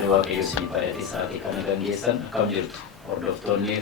Ayyaanni Waaqayyoo isin baay'ate sa'aatii kana gaggeessan akkam jirtu hordoftoonni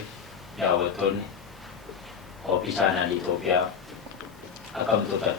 daawwattoonni Hoopii chaanaalii Itoophiyaa akkamtoota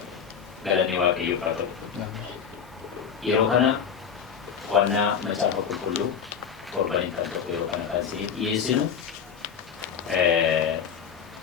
galanii Waaqayyoof haa ta'u. Yeroo kana qo'annaa macaafa qulqulluu torbanii kan tokko yeroo kana kan isin dhiyeessinu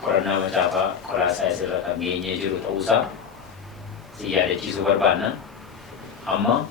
qorannaa macaafaa qoraasaa isirra kan geenyee jiru ta'uusaa si yaadachiisuu barbaanna. Amma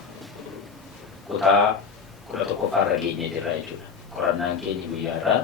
kutaa 11 geenyee jirra jechuudha. Qorannaan keenya guyyaa irraa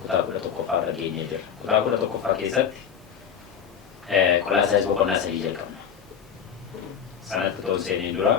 kutaa 11 geenyee jirra. Kutaa 11 keessatti Qolaasaayis boqonnaa 3 jalqabna. Sanatti otoo seenee dura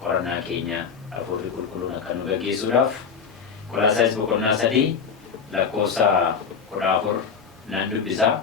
qorannaa keenya Hafuurri Qulqulluun akka nu gaggeessuudhaaf Qolaasaayis boqonnaa 3 lakkoofsa 14 nan dubbisaa.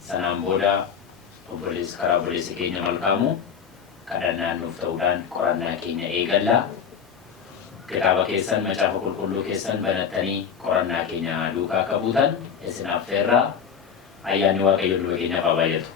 Sanaan booda karaa obboleessi keenya Malkaamuu kadhannaa nuuf ta'uudhaan qorannaa keenya eegalla. Kitaaba keessan macaafa qulqulluu keessan banattanii qorannaa keenya duukaa akka buutan isin affeerraa. Ayyaanni Waaqayyoo du'a keenyaaf haa baay'atu.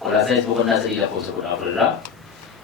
Qolaasaayis boqonnaa 3 lakkoofsa 14 irraa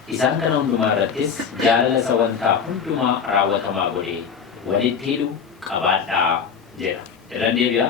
isaan kana hundumaa irrattis jaalala isa wantaa hundumaa raawwatamaa godhee walitti hidhu qabaadhaa jedha. Irraan deebi'a.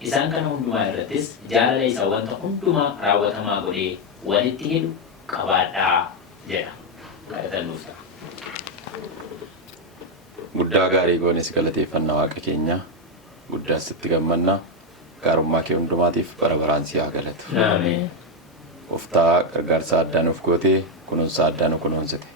Isaan kana hundumaa irrattis jaalala isa wanta hundumaa raawwatamaa godhee walitti hidhu qabaadhaa jedha. Kadhatan nuuf ta'a. Guddaa gaarii goonis galateeffannaa Waaqa keenya guddaa sitti gammanna gaarummaa kee hundumaatiif bara baraan si haa galatu. Ameen. Uftaa gargaarsa addaa nuuf gootee kunuunsa addaa nu kunuunsite.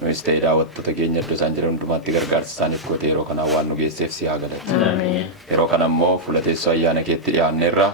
Nunis ta'ee daawwattoota keenya iddoo isaan jiran hundumaatti gargaarsa isaaniif gootee yeroo kanaan waan nu geesseef si haa galatu. Ameen. Yeroo kana immoo fuula teessoo ayyaana keetti dhiyaanneerra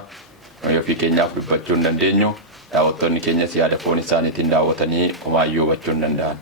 nuyi ofii keenyaaf dubbachuu hin dandeenyu. Daawwattoonni keenyas yaada foon isaaniitiin daawwatanii homaayyuu hubachuu hin danda'an.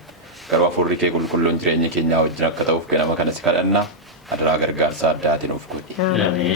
Garuu hafuurri kee qulqulluun jireenya keenyaa wajjin akka ta'uuf ganama kana si kadhanna. Adaraa gargaarsa addaatiin of godhi.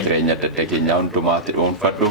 Jireenya adda addaa keenyaa hundumaatti dhuunfadhu.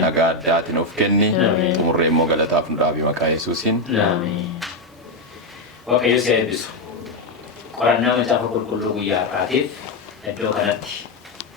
Nagaa addaatiin of kenni. Xumurree immoo galataaf nu dhaabi maqaa Yesuusiin. Waaqayyo si eebbisu. Qorannaa macaafa qulqulluu guyyaa har'aatiif iddoo kanatti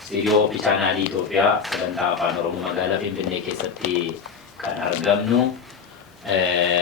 Siidiyoo Hoopii chaanaalii Itoophiyaa sagantaa afaan Oromoo magaalaa Finfinnee keessatti kan argamnu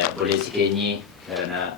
obboleessi keenyi garanaa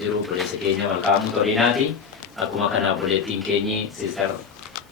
jiru obboleessi keenya Malkaamuu Torinaati. Akkuma kana obboleettiin keenyi Siistar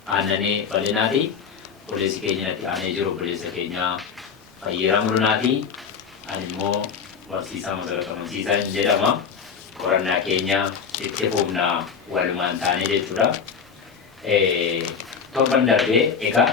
Aannanee Bal'inaati. Obboleessi keenya natti aanee jiru obboleessa keenya Fayyiraa Mulunaati. Ani immoo barsiisaa magaalaa Qamadsiisaa hin jedhama. Qorannaa keenya itti fufnaa walumaan taanee jechuudha. Torban darbee egaa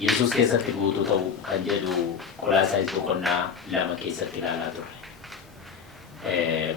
Yesuus keessatti guutuu ta'uu kan jedhu Qolaasaayis boqonnaa 2 keessatti ilaalaa turre.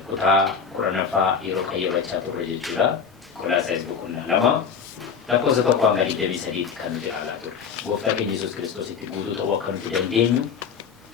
Kutaa 10ffaa yeroo qayyabachaa turre jechuudha. Qolaasaayis boqonnaa 2 lakkoofsa 1 hanga 23 kan nuti ilaalaa turre. Gooftaa keenya Yesuus Kiristoositti guutuu ta'uu akka nuti dandeenyu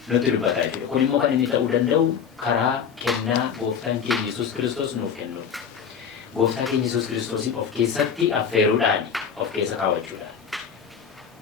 nuti dubbataa jechuudha. Kun immoo kan inni ta'uu danda'u karaa kennaa gooftaan keenya Yesuus Kiristoos nuuf kennu. Gooftaa keenya Yesuus Kiristoosiin of keessatti affeeruudhaan of keessa kaawwachuudhaan.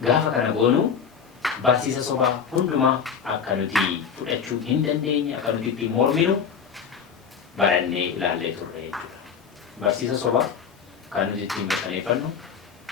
Gaafa kana goonu barsiisa sobaa hundumaa akka nuti fudhachuu hin dandeenye akka nuti itti morminu barannee ilaallee turre jechuudha. Barsiisa sobaa kan nuti ittiin mirkaneeffannu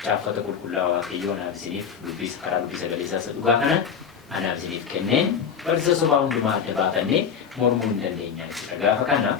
caaffata qulqullaa'aa Waaqayyoo anaaf isiniif karaa dubbii sagalee isaa dhugaa kana anaaf isiniif kenneen barsiisa sobaa hundumaa adda baafannee mormuu hin dandeenya jechuudha. Gaafa kana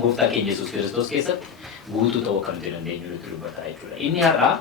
gooftaa keenya Yesuus Kiristoos keessatti guutuu ta'uu akka nuti dandeenyu nuti dubbataa jechuudha. Inni har'aa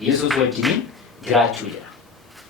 Yesuus wajjiniin jiraachuu jedha.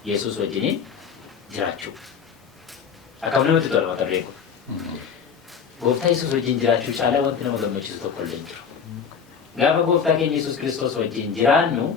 Yesuus wajjiniin jiraachuu. Akkam namatti tola mata dureen kun. Gooftaa Yesuus wajjin jiraachuu caalaa wanti nama gammachiisu tokko illee hin jiru. Gaafa gooftaa keenya Yesuus Kiristoos wajjin jiraannu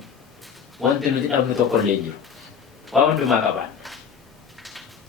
wanti nuti dhabnu tokko illee hin jiru. Waa hundumaa qabaanna.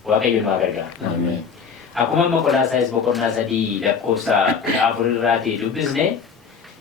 Waaqayyo nu haa gargaaru. Akkuma amma Qolaasaayis boqonnaa 3 lakkoofsa 14 irraatii dubbisne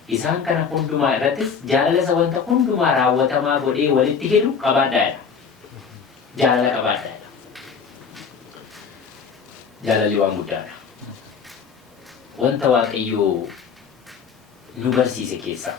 isaan kana hundumaa irrattis jaalala isa wanta hundumaa raawwatamaa godhee walitti hidhu qabaadhaadha. Jaalala qabaadhaadha. Jaalalli waan guddaadha. Wanta Waaqayyoo nu barsiise keessaa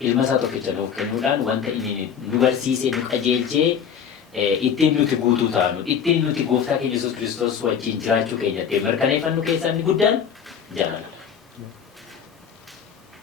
ilma isaa tokkicha nuuf kennuudhaan wanta inni nu barsiise nu qajeelchee ittiin nuti guutuu taanu ittiin nuti gooftaa keenya Yesuus Kiristoos wajjin jiraachuu keenyatti mirkaneeffannu keessaa inni guddaan jaalala.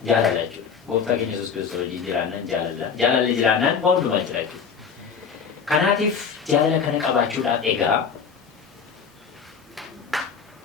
Jaalala jechuudha. Gooftaa keenya Yesuus Kiristoos wajjin jiraannaan jaalala. Jaalalli jiraannaan waan hundumaa jiraachuu. Kanaatiif jaalala kana qabaachuudhaaf egaa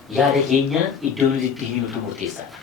yaada keenya iddoo nuti itti himutu murteessaadha.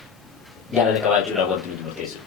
jaalala qabaachuudhaaf wanti nuti murteessu.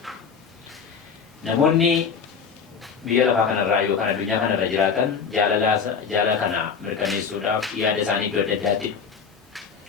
Namoonni biyya lafaa kanarraa yookaan addunyaa kanarra jiraatan jaalala kana mirkaneessuudhaaf yaada isaanii iddoo adda addaatti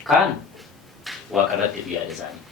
kaan waaqa irratti yaada isaanii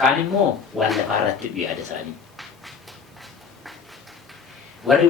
kaan immoo waan lafaa irratti yaada isaanii warri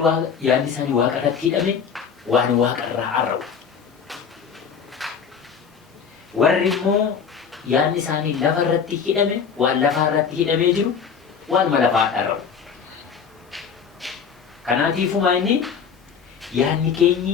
yaadni isaanii waaqa irratti hidhame waan waaqa irraa arra'u warri immoo yaadni isaanii lafa irratti hidhame waan lafaa irratti hidhamee jiru waan lafaa arra'u. Kanaatiifuma inni yaadni keenyi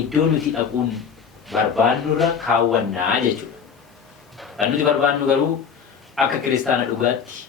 iddoo nuti dhaquun barbaannurra kaawwannaa jechuudha. Kan nuti barbaannu garuu akka kiristaana dhugaatti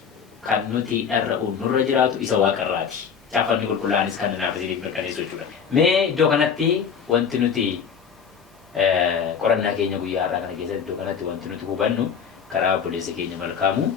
kan nuti dharra'u nurra jiraatu isa waaqarraati. Caafanni qulqullaanis kan naaf isiniif mirkaneessu jechuudha. Mee iddoo kanatti wanti nuti qorannaa keenya guyyaa har'aa kana keessatti iddoo kanatti wanti nuti hubannu karaa obboleessa keenya Malkaamuu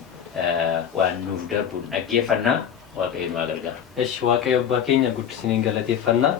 waan nuuf darbuun dhaggeeffannaa. Waaqayyo nu gargaara. Eshi waaqayyo abbaa keenya guddisanii galateeffannaa.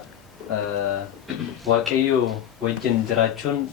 Waaqayyo wajjin jiraachuun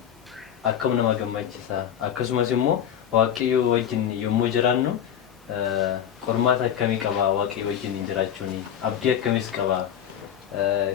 akkam nama gammachiisa. Akkasumas immoo waaqayyo wajjin yommuu jiraannu qormaata akkamii qaba waaqayyo wajjin jiraachuun abdii akkamiis qaba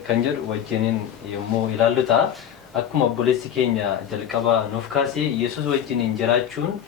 kan jedhu wajjiniin yommuu ilaallu ta'a. Akkuma obboleessi keenya jalqabaa nuuf kaasee Yesuus wajjin jiraachuun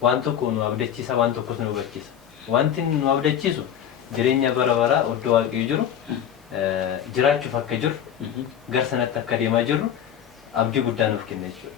waan tokko nu abdachiisa waan tokkos nu hubachiisa. Wanti nu abdachiisu jireenya bara baraa iddoo waaqayyo jiru jiraachuuf akka jiru gara sanatti akka deemaa jirru abdii guddaa nuuf kenna jechuudha.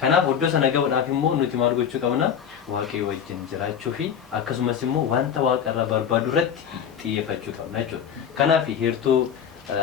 Kanaaf iddoo sana gahuudhaaf immoo nuti maal gochuu qabna waaqayyo wajjin jiraachuu fi akkasumas immoo wanta waaqarraa barbaadu irratti xiyyeeffachuu qabna jechuudha. Kanaaf heertuu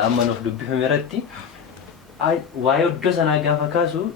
amma nuuf dubbifame irratti waa'ee iddoo sanaa gaafa kaasu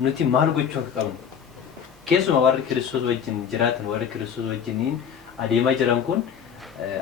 nuti maal gochuu akka qabnu keessumaa warri Kiristoos wajjin jiraatan warri Kiristoos wajjiniin adeemaa jiran kun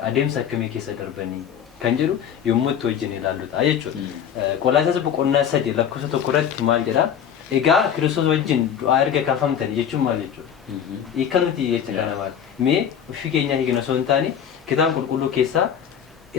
adeemsa akkamii keessa darbanii kan jedhu yommuu itti wajjin ilaallu ta'a jechuudha. Qolaasas boqonnaa 3 lakkoofsa 1 irratti maal jedha? Egaa Kiristoos wajjin du'aa erga kaafamtanii jechuun maal jechuudha? Hiika nuti jecha kana maal? Mee ofii keenyaa hiikna osoo hin taane kitaaba qulqulluu keessaa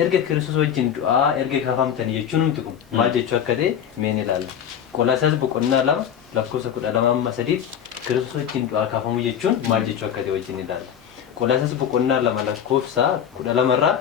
erga Kiristoos wajjin du'aa erga kaafamtanii jechuun nuti kun maal jechuu akka ta'e mee ni ilaalla. Qolaasas boqonnaa 2 lakkoofsa 12-3 Kiristoos wajjin du'aa kaafamuu jechuun maal jechuu akka ta'e wajjin ilaalla. Qolaasas boqonnaa 2 lakkoofsa 12 irraa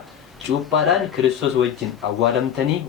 cuuphaadhaan Kiristoos wajjin awwaalamtanii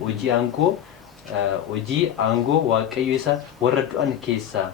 hojii aangoo waaqayyo isa warra du'an keessaa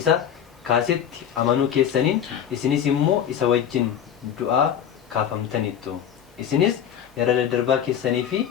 isa kaasetti amanuu keessaniin isinis immoo isa wajjin du'aa kaafamtanittu. Isinis yeroo daddarbaa keessanii fi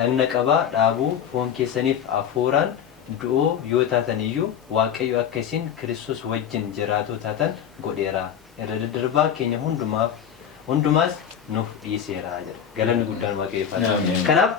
dhagna qabaa dhaabuu foon keessaniif hafuuraan du'oo yoo taatan iyyuu waaqayyo akka isin Kiristoos wajjin jiraatoo taatan godheera. Yeroo daddarbaa keenya hundumaas nuuf dhiiseera jedha. Galanni guddaan waaqayyoofadha. Kanaaf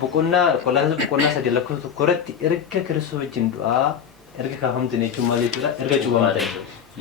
Qolaasas boqonnaa 3 lakkoofsa 1 irratti erga Kiristoos wajjin du'aa erga kaafamtan jechuun maal jechuudha? Erga cuuphamtan.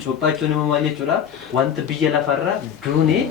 Cuuphachuun immoo maal jechuudha? Wanta biyya lafarraa duunee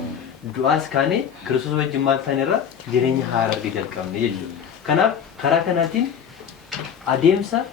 du'aas kaanee Kiristoos wajjin maal ta'anirra jireenya haaraa argachuu jalqabne jechuudha. Kanaaf karaa kanaatiin adeemsa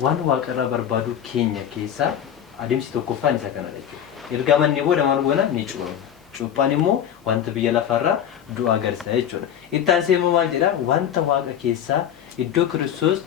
waan waaqarraa barbaadu keenya keessaa adeemsi tokkoffaan isa kanadha jechuudha. Erga manni booda maal goona ni cuuphamna. Cuuphaan immoo wanta biyya lafarraa du'aa agarsiisa jechuudha. Itti aansee immoo maal jedha? Wanta waaqa keessaa iddoo Kiristoos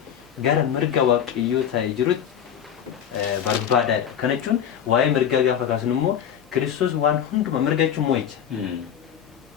gara mirga waaqayyoo taa'ee jirutti barbaadaadha. Kana jechuun waa'ee mirgaa gaafa kaasnu immoo Kiristoos waan hunduma mirga jechuun mo'icha.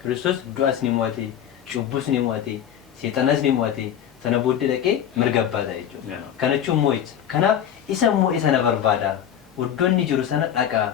Kiristoos du'as ni mo'ate, cubbuus ni mo'ate, seexanas ni mo'ate, sana booddee dhaqee mirga abbaata jechuudha. Kana jechuun mo'icha. Kanaaf isa mo'e sana barbaada. Iddoo inni jiru sana dhaqaa.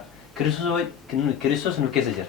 Kiristoos nu keessa jira.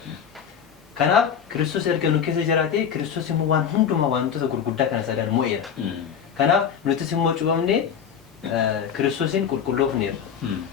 Kanaaf Kiristoos erga nu keessa jiraate Kiristoos immoo waan hunduma wantoota gurguddaa kana sadan mo'eera. Kanaaf nutis immoo cuuphamnee Kiristoosin qulqulloofneera.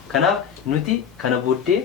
Kanaaf nuti kana booddee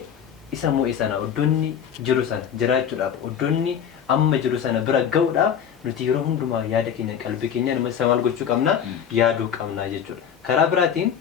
isa mo'e sana iddoonni jiru sana jiraachuudhaaf iddoonni amma jiru sana bira ga'uudhaaf nuti yeroo hundumaa yaada keenya qalbii keenya nama isa maal gochuu qabna yaaduu qabna jechuudha. Karaa biraatiin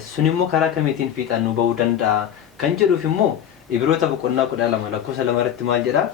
sun immoo karaa kamiitiin fiixaan nu ba'uu danda'a kan jedhuuf immoo Ibroota boqonnaa 12 lakkoofsa 2 irratti maal jedha?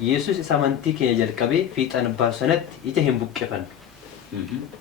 Yesuus isa amantii keenya jalqabee fiixaan baasu sanatti ija hin buqqefannu.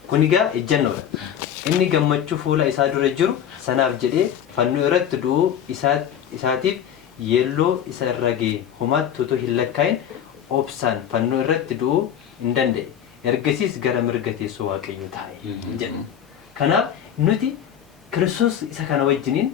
Kun egaa ejjennoodha. Inni gammachuu fuula isaa dura jiru sanaaf jedhee fannoo irratti du'uu isaatiif yeelloo isa irra ga'e homaatti otoo hin lakkaa'in obsaan fannoo irratti du'uu hin danda'e. Ergasiis gara mirga teessoo waaqayyoo taa'e jedha. Kanaaf nuti Kiristoos isa kana wajjiniin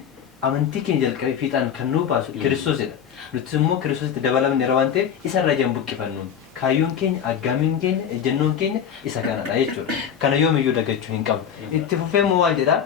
amantii keenya jalqabee fiixaan kan nuu baasu Kiristoosidha. Nuti immoo Kiristoositti dabalamne yeroo waan ta'eef isarra jan buqqifannuun kaayyoon keenya aggaamiin keenya ejjennoon keenya isa kanadha jechuudha. Kana yoomiyyuu dagachuu hin qabnu. Itti fufee immoo maal jedhaa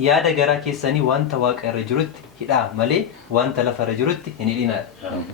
yaada garaa keessanii wanta waaqa irra jirutti hidhaa malee wanta lafa irra jirutti hin hidhinaa.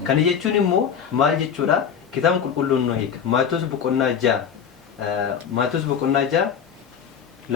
Kana jechuun immoo maal jechuudha? Kitaabni qulqulluun nu hiika. Maatiyos boqonnaa 6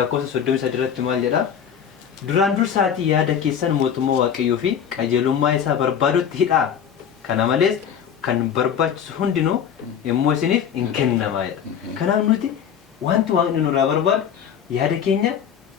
lakkoofsa 33 irratti maal jedhaa? Duraan dursaatii yaada keessan mootummaa waaqayyoo fi qajeelummaa isaa barbaadutti hidhaa. Kana malees kan barbaachisu hundinuu immoo isiniif hin kennamaa jedha. Kanaaf nuti wanti waaqni nurraa barbaadu yaada keenya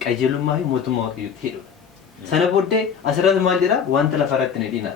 qajeelummaa fi mootummaa waaqayyootti hidhuudha. Sana booddee asirratti maal jedhaa? Wanta lafarratti hin hidhinaa.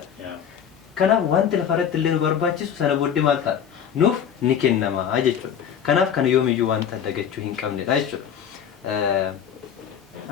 Kanaaf wanti lafarratti illee nu barbaachisu sana booddee maal ta'a? Nuuf ni kennamaa jechuudha. Kanaaf kana yoomiyyuu wanta dagachuu hin qabnedha jechuudha.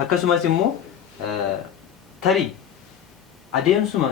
Akkasumas immoo tarii adeemsuma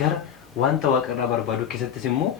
gara wanta waaqarraa barbaadu keessattis immoo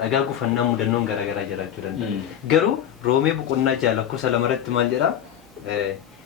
dhagaa gufannaa mudannoon garaagaraa jiraachuu danda'a. Garuu Roomee boqonnaa 6 lakkoofsa 2 irratti maal jedhaa?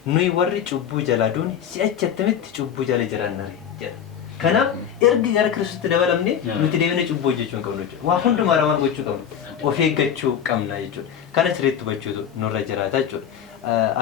Nuyi warri cubbuu jalaa duune si'achi attamitti cubbuu jala jiraannare jedha. Kanaaf ergi gara Kiristoositti dabalamne nuti deebinee cubbuu hojjechuu hin qabnu jechuudha. Waa hundumaa maal gochuu qabnu? Of eeggachuu qabna jechuudha. Kana sirriitti hubachuutu nurra jiraata jechuudha.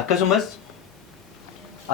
Akkasumas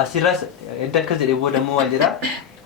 asirraas edda akkas jedhee booda immoo maal jedhaa?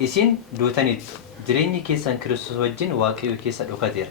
Isin duutaniitu jireenyi keessan Kiristoos wajjin waaqayyo keessa dhokateera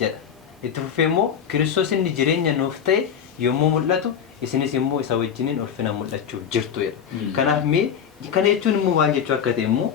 jedha. Itti fufee immoo Kiristoos inni jireenya nuuf ta'e yommuu mul'atu isinis immoo isa wajjiniin ulfina mul'achuuf jirtu jedha. Kanaaf mee kana jechuun immoo maal jechuu akka ta'e immoo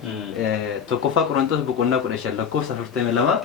tokkoffaa Qorontos boqonnaa 15 lakkoofsa 42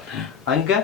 hanga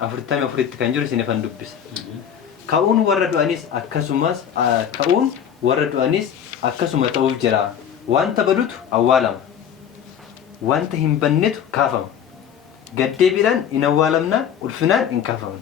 44tti kan jiru isinifan dubbisa. Ka'uun warra du'anis akkasuma ta'uuf jira. Wanta badutu awwaalama. Wanta hin bannetu kaafama. Gaddeebiidhaan hin awwaalamna, ulfinaan hin kaafamna.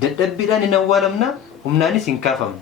Dadhabbiidhaan hin awwaalamna, humnaanis hin kaafamna.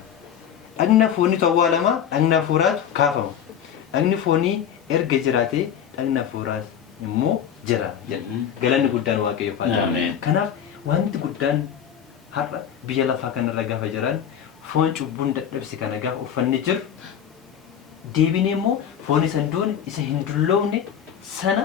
Dhagna fooniitu awwaalama, dhagna hafuuraatu kaafama. Dhagni foonii erga jiraatee dhagna hafuuraas immoo jira jedha. Galanni guddaan waaqayyoof haa ta'u. Kanaaf wanti guddaan har'a biyya lafaa kanarra gaafa jiran foon cubbuun dadhabsi kana gaafa uffanni jiru deebinee immoo foon isa hin duune isa hin dulloomne sana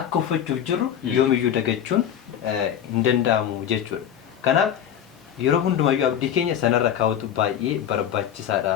akka uffachuuf jirru yoomiyyuu dagachuun hin danda'amu jechuudha. Kanaaf yeroo hundumayyuu abdii keenya sanarra kaawwatu baay'ee barbaachisaadha.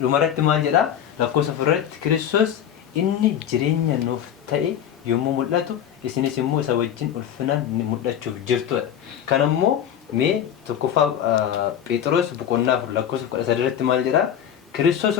Dhumarratti maal jedhaa? Lakkoofsa 4 irratti Kiristoos inni jireenya nuuf ta'e yommuu mul'atu isinis immoo isa wajjin ulfinaan mul'achuuf jirtudha. Kanammoo mee tokkoffaa Phexros boqonnaa 4 lakkoofsa 13 irratti maal jedhaa? Kiristoos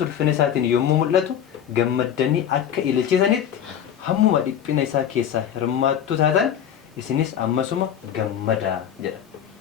ulfina isaatiin yommuu mul'atu gammaddanii akka ilaalchisanitti hammuma dhiphina isaa keessaa hirmaattu taatan isinis ammasuma gammadaa jedha.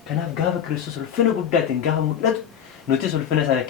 Kanaaf gaafa Kiristoos ulfina guddaatiin gaafa mul'atu nutis ulfina sana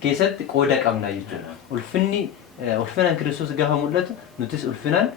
keessatti qooda qabna jechuudha. Ulfinaan Kiristoos gaafa mul'atu nutis ulfinaan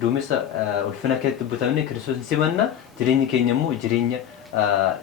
duumessa ulfina keessatti butamne Kiristoos simanna. Jireenyi keenya immoo jireenya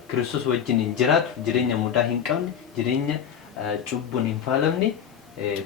Kiristoos wajjin hin jiraatu, jireenya mudaa hin qabne, jireenya cubbuun hin faalamne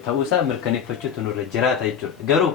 ta'uusaa mirkaneeffachuutu nurra jiraata jechuudha. Garuu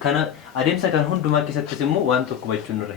kana adeemsa kan hundumaa keessattis immoo waan tokko hubachuun nurra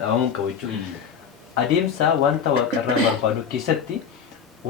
dhabamuun qabu jechuudha. Adeemsa wanta waaqarraa barbaadu keessatti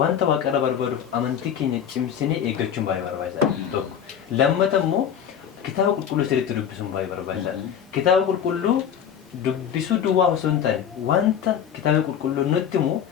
wanta waaqarraa barbaaduuf amantii keenya cimsinee eeggachuun baay'ee barbaachisaadha. Tokko. Lammata immoo kitaaba qulqulluu sirriitti dubbisuun baay'ee barbaachisaadha. Kitaaba qulqulluu dubbisuu duwwaa osoo hin taane wanta kitaaba qulqulluu nutti immoo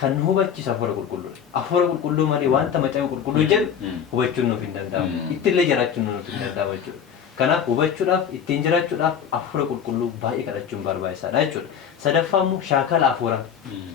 kan hubachiisu hafuura qulqulluudha. Hafuura qulqulluu malee wanta macaafa qulqulluu jedhu hubachuun nuuf hin danda'amu. Ittillee jiraachuun nuuf hin danda'amu jechuudha. Kanaaf hubachuudhaaf ittiin jiraachuudhaaf hafuura qulqulluu baay'ee kadhachuun barbaachisaadha jechuudha. Sadaffaa immoo shaakala hafuuraa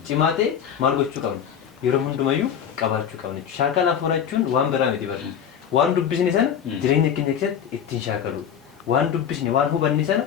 cimaa ta'e maal gochuu qabna? Yeroo hundumayyuu qabaachuu qabna jechuudha. Shaakala hafuuraa jechuun waan biraa miti barri. Waan dubbisne sana jireenya keenya keessatti ittiin shaakalu. Waan dubbisne waan hubanne sana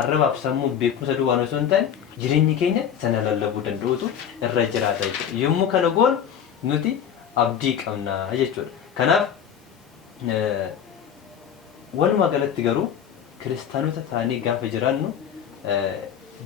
arrabaaf sammuu beekumsa duwwaan osoo hin taane jireenyi keenya sana lallabuu danda'utu irra jiraata jechuudha. Yommuu kana goonu nuti abdii qabna jechuudha. Kanaaf walumaa galatti garuu kiristaanota taanee gaafa jiraannu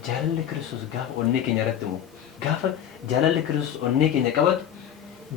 jaalalli Kiristoos gaafa onnee keenya irratti immoo gaafa jaalalli Kiristoos onnee keenya qabatu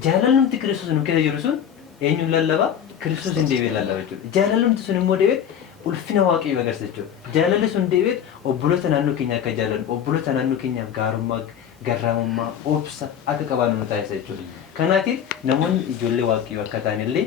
jaalalli Kiristoos nu keessa jiru sun eenyuun lallabaa? Kiristoos hin deebi'ee lallaba jechuudha. Jaalalli sun immoo deebi'ee ulfina waaqayyoo agarsiisa jechuudha. Jaalalli sun deebi'ee obboloota naannoo keenya akka jaalannu, obboloota naannoo keenyaaf gaarummaa, garraamummaa, obsa akka qabaannu nu taasisa jechuudha. Kanaatiif namoonni ijoollee waaqayyoo akka ta'anillee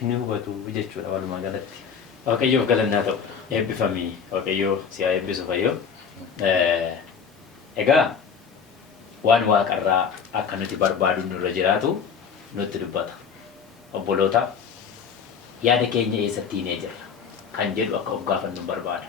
hin hubatu jechuudha walumaa galatti. Waaqayyoof galannaa ta'u eebbifamii waaqayyoo si haa eebbisu fayyoo. Egaa waan waaqarraa akka nuti barbaadu nurra jiraatu nutti dubbata. Obboloota yaada keenya eessatti hinee jirra kan jedhu akka of gaafannu barbaada.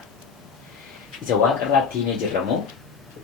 Isa waaqarraatti hinee jirra moo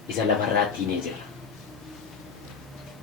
isa lafarraatti hinee jirra?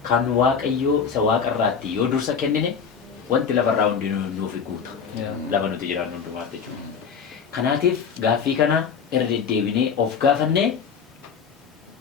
Kan waaqayyoo isa waaqarraatti yoo dursa kennine wanti lafarraa hundi nuuf guuta. Lama nuti jiraannu hundumaatti jechuudha. Kanaatiif gaaffii kana irra deddeebinee of gaafannee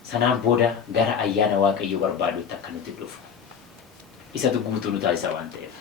sanaan booda gara ayyaana waaqayyoo barbaaduutti akka nuti dhufu. Isatu guutuu nu taasisa waan ta'eef.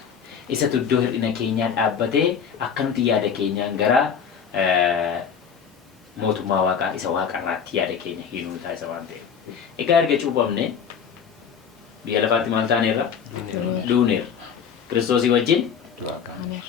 Isatu iddoo hir'ina keenyaa dhaabbatee akka nuti yaada keenyaan gara mootummaa waaqaa isa waaqarraatti yaada keenya hiinuu nu taasisa waan ta'eef. Egaa erga cuuphamne biyya lafaatti maal taaneerra? Duuneerra. Kiristoosii wajjin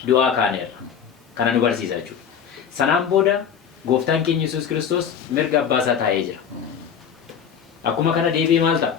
du'aa kaaneerra. Kana nu barsiisa jechuudha. Sanaan booda gooftaan keenya Yesuus Kiristoos mirga abbaa isaa taa'ee jira. Akkuma kana deebi'ee maal ta'a?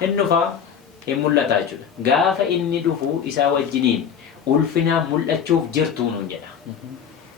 Hin dhufaa, hin mul'ata jechuudha. Gaafa inni dhufu isaa wajjiniin ulfinaan mul'achuuf jirtuu nuun jedha.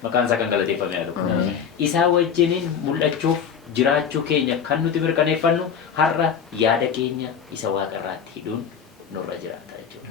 Maqaan isaa kan galateeffame haa ta'u. Isaa wajjiniin mul'achuuf jiraachuu keenya kan nuti mirkaneeffannu har'a yaada keenya isa waaqarraatti hidhuun nurra jiraata jechuudha.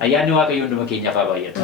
Ayyaanni waaqayyoo hunduma keenyaaf haa baay'atu.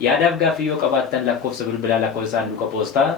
Yaadaaf gaaffii yoo qabaattan lakkoofsa bilbilaa lakkoofsa saanduqa poostaa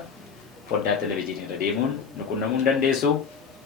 foddaa televezyiinii irra deemuun nu qunnamuu hin dandeessu.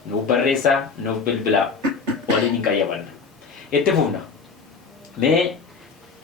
Nuuf barreessaa, nuuf bilbilaa waliin hin qayyabanna. Itti fufna. Mee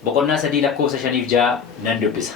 boqonnaa 3 lakkoofsa 5-6 nan dubbisa.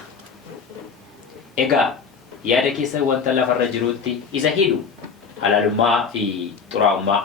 Egaa yaada keessa wanta lafarra jiruutti isa hidhu halaalummaa fi xuraa'ummaa,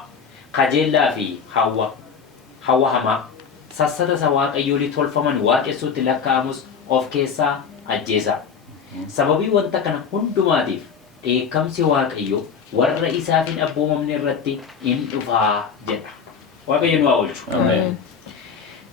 kajeellaa fi hawwa hamaa, sassata isa waaqayyoolii tolfaman waaqessuutti lakkaa'amus of keessaa ajjeesa. Sababii wanta kana hundumaatiif dheekkamsi waaqayyoo warra isaaf hin abboomamne irratti in dhufaa jedha. Waaqayyo nu haa oolchu.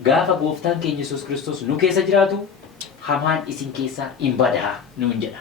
Gaafa gooftaan keenya Yesuus Kiristoos nu keessa jiraatu hamaan isin keessaa in badaa nuun jedha.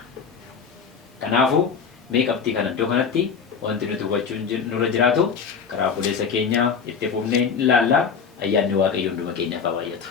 Kanaafuu mee qabxii kana iddoo kanatti wanti nuti hubachuun nurra jiraatu karaa fuuldura keenyaa itti fufnee ilaallaa. Ayyaanni waaqayyo hunduma keenyaaf haa baay'atu.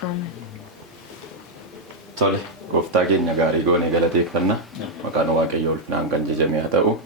Tole, gooftaa keenya gaarii goone galateeffanna. Maqaan waaqayyoo ulfinaan kan jajame haa ta'u.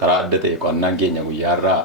Karaa adda ta'e qo'annaan keenya guyyaarraa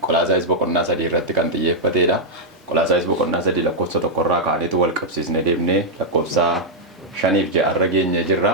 Qolaasaayis boqonnaa 3 irratti kan xiyyeeffatedha. Qolaasaayis boqonnaa 3 lakkoofsa 1 irraa kaaneetu wal qabsiisnee deemnee lakkoofsa 5 fi 6 irra geenye jirra.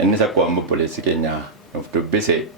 Innis akkuma obboleessi keenya nuuf dubbise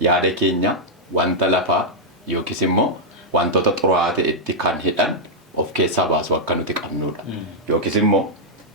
yaada keenya wanta lafaa yookiis immoo wantoota xuraa'aa ta'etti kan hidhan of keessaa baasu akka nuti qabnudha. Yookiis immoo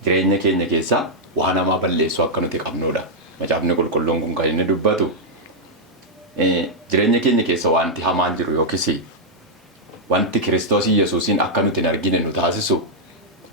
jireenya keenya keessaa waan hamaa balleessu akka nuti qabnudha. Macaafni qulqulluun kun kan inni dubbatu jireenya keenya keessa wanti hamaan jiru yookiis wanti Kiristoos Yesuusiin akka nuti hin argine nu taasisu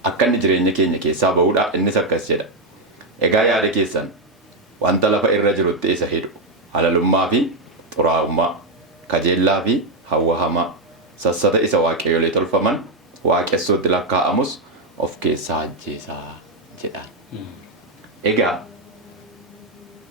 akka inni jireenya keenya keessaa ba'uudha. Innis akkas jedha. Egaa yaada keessan wanta lafa irra jirutti isa hidhu halalummaa fi xuraa'ummaa, kajeellaa fi hawwa hamaa, sassata isa waaqayyolee tolfaman waaqessuutti lakkaa'amus of keessaa ajjeesaa jedhaan. Egaa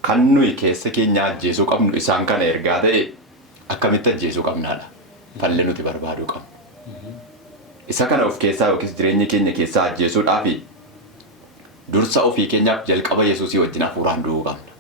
kan nuyi keessa keenya ajjeesuu qabnu isaan kana ergaa ta'e akkamitti ajjeesuu qabnaadha. Falli nuti barbaaduu qabnu. Isa kana of keessaa yookiis jireenya keenya keessaa ajjeesuudhaaf dursa ofii keenyaaf jalqaba Yesuusii wajjin hafuuraan du'uu qabna.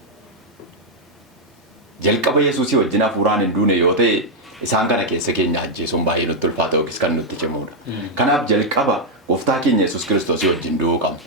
Jalqaba Yesuusii wajjin hafuuraan hin duune yoo ta'e isaan kana keessa keenya ajjeesuun baay'ee nutti ulfaata yookiis kan nutti cimudha. Kanaaf jalqaba gooftaa keenya Yesuus Kiristoos wajjin du'uu qabna.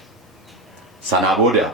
Sanaa booda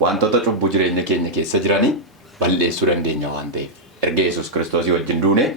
wantoota cubbuu jireenya keenya keessa jiranii balleessuu dandeenya waan ta'eef erga Yesuus Kiristoos wajjin duune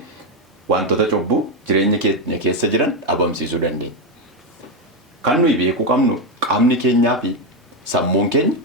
wantoota cubbuu jireenya keenya keessa jiran dhabamsiisuu dandeenya. Kan nuyi beekuu qabnu qaamni keenyaa fi sammuun keenya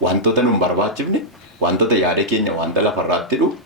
wantoota nu hin barbaachifne wantoota yaada keenya wanta lafarraatti hidhu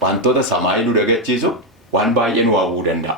wantoota samaayii nu dagachiisu waan baay'ee nu hawwuu danda'a.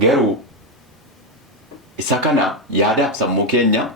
Garuu isa kana yaadaaf sammuu keenya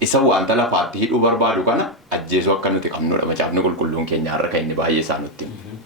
isa wanta lafaatti hidhuu barbaadu kana ajjeesuu akka nuti qabnudha. Macaafni qulqulluun keenya har'a kan inni baay'ee isaa nutti himu.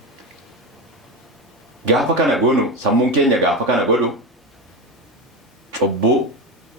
Gaafa kana goonu sammuun keenya gaafa kana godhu cubbuu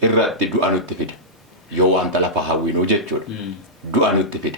irratti du'a nutti fida. Yoo wanta lafaa hawwinuu jechuudha. Du'a nutti fida.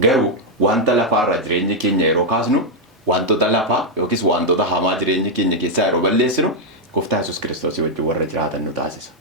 Garuu wanta lafaarra jireenya keenya yeroo kaasnu wantoota lafaa yookiis wantoota hamaa jireenya keenya keessaa yeroo balleessinu gooftaa Yesuus Kiristoos wajjin warra jiraatan nu taasisa.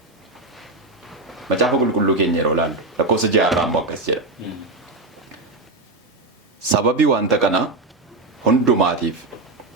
Macaafa qulqulluu keenya yeroo ilaallu lakkoofsa 6 ammoo akkas jedha. Sababii wanta kana hundumaatiif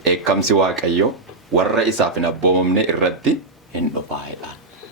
dheekkamsi Waaqayyo warra isaaf hin abboomamne irratti hin dhufaa'edha.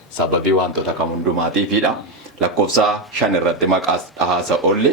Sababii wantoota kam hundumaatiifidha. Lakkoofsa 5 irratti maqaas dhahaasa oolle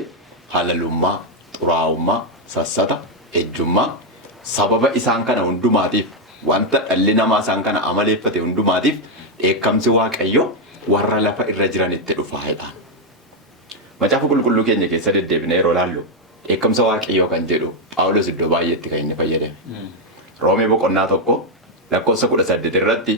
halalummaa, xuraa'ummaa, sassata, ejjummaa sababa isaan kana hundumaatiif wanta dhalli namaa isaan kana amaleeffate hundumaatiif dheekkamsi Waaqayyo warra lafa irra jiranitti dhufaa'edha. Macaafa qulqulluu keenya keessa deddeebinee yeroo ilaallu dheekkamsa Waaqayyoo kan jedhu Phaawulos iddoo baay'eetti kan inni fayyadame. Roomee boqonnaa 1 lakkoofsa 18 irratti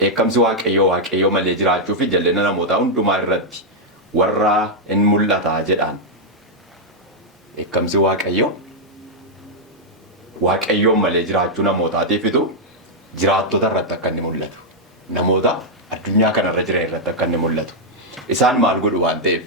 dheekkamsi Waaqayyoo malee jiraachuu fi jal'ina namootaa hundumaa irratti warra hin mul'ata jedhaan. Dheekkamsi Waaqayyoo malee jiraachuu namootaatiifitu jiraattota irratti akka inni mul'atu. Namoota addunyaa kanarra jiran irratti akka inni mul'atu. Isaan maal godhu waan ta'eef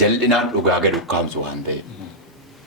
jal'inaan dhugaa gad ukkaamsu waan ta'eef.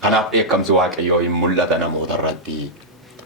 Kanaaf dheekkamsi Waaqayyoo hin mul'ata namoota irratti.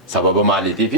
Sababa maaliitiif?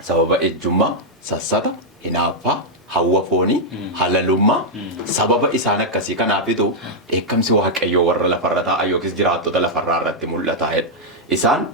Sababa ejjummaa, sassata, hinaaffaa, hawwa foonii, halalummaa sababa isaan akkasii kanaafitu dheekkamsi Waaqayyoo warra lafarra taa'an yookiis jiraattota lafarraa irratti mul'ataa'edha. Isaan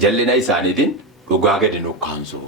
jal'ina isaaniitiin dhugaa gadi nukkaamsu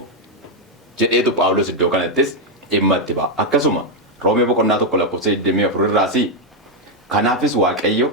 jedheetu Phaawulos iddoo kanattis dhimma itti ba'a. Akkasuma Roomee boqonnaa 1 lakkoofsa 24 irraas kanaafis Waaqayyo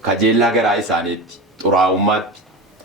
kajeellaa garaa isaaniitti xuraa'ummaatti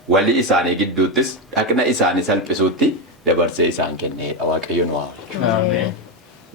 walii isaanii gidduuttis dhaqna isaanii salphisuutti dabarsee isaan kenneedha. Waaqayyo nu haa.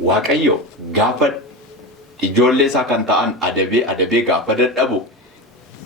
Waaqayyo gaafa ijoollee isaa kan ta'an adabee gaafa dadhabu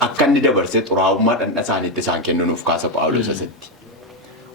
akka inni dabarsee xuraa'ummaa dhaqna isaaniitti isaan kennuuf kaasa Phaawulos asitti.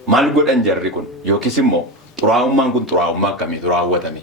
Maal godhan jarri kun yookiis immoo xuraa'ummaan kun xuraa'ummaa akkamiitu raawwatame?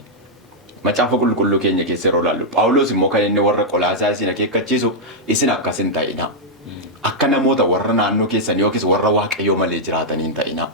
Macaafa qulqulluu keenya keessa yeroo ilaallu Phaawulos immoo kan inni warra Qolaasaa isin akeekkachiisu isin akkas hin ta'inaa. Akka namoota warra naannoo keessan yookiis warra Waaqayyoo malee jiraatanii hin ta'inaa.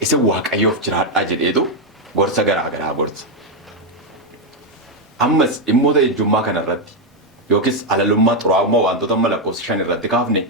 Isin Waaqayyoof jiraadhaa jedheetu gorsa garaa gorsa. Ammas dhimmoota ejjummaa kanarratti yookiis halalummaa xuraa'ummaa wantoota amma lakkoofsa 5 irratti kaafne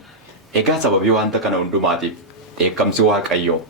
egaa sababii wanta kana hundumaatiif dheekkamsi Waaqayyoo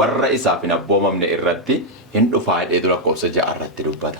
warra isaaf hin abboomamne irratti hin dhufaa jedheetu lakkoofsa 6 irratti dubbata.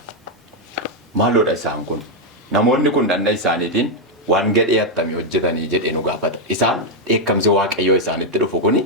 Maaloodha isaan kun? Namoonni kun dhaqna isaaniitiin waan gadhee attamii hojjetanii jedhee nu gaafata. Isaan dheekkamsi Waaqayyoo isaanitti dhufu kuni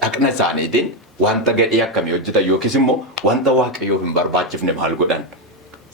dhaqna isaaniitiin wanta gadhee akkamii hojjetan yookiis immoo wanta Waaqayyoof hin barbaachifne maal godhan?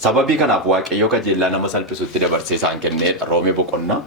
Sababii kanaaf Waaqayyoo kajeellaa nama salphisuutti dabarsee isaan kenneedha. Roomee boqonnaa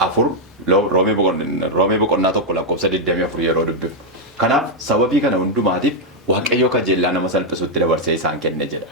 1 lakkoofsa 24 yeroo dubbifnu. Kanaaf sababii kana hundumaatiif Waaqayyoo kajeellaa nama salphisuutti dabarsee isaan kenne jedha.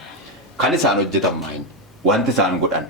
Kan isaan hojjetan maal? Wanti isaan godhan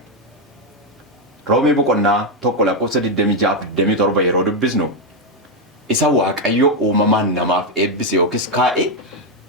Roomee boqonnaa 1 lakkoofsa 26-27 yeroo dubbisnu isa Waaqayyoo uumamaan namaaf eebbise yookiis kaa'e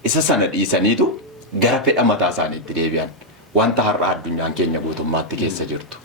isa sana dhiisaniitu gara fedha mataa isaaniitti deebi'an. Wanta har'a addunyaan keenya guutummaatti keessa jirtu.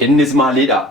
Innis maalidha?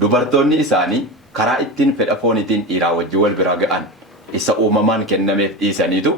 Dubartoonni isaanii karaa ittiin fedha fooniitiin dhiiraa wajjin wal bira ga'an isa uumamaan kennameef dhiisaniitu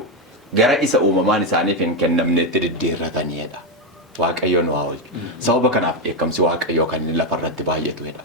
gara isa uumamaan isaaniif hin kennamneetti diddiirrataniidha. Waaqayyo nu haa oolchu. Sababa kanaaf dheekkamsi Waaqayyoo kan inni lafarratti baay'atudha.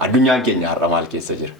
Addunyaan keenya har'a maal keessa jira?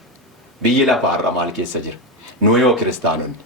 Biyyi lafaa har'a maal keessa jira? Nu yoo kiristaanonni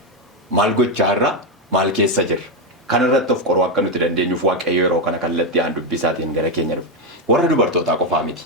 maal gochaa irra maal keessa jirra? Kan irratti of qoruu akka nuti dandeenyuuf Waaqayyo yeroo kana kallattii aan dubbisaatiin gara keenya dhufe. Warra dubartootaa qofaa miti.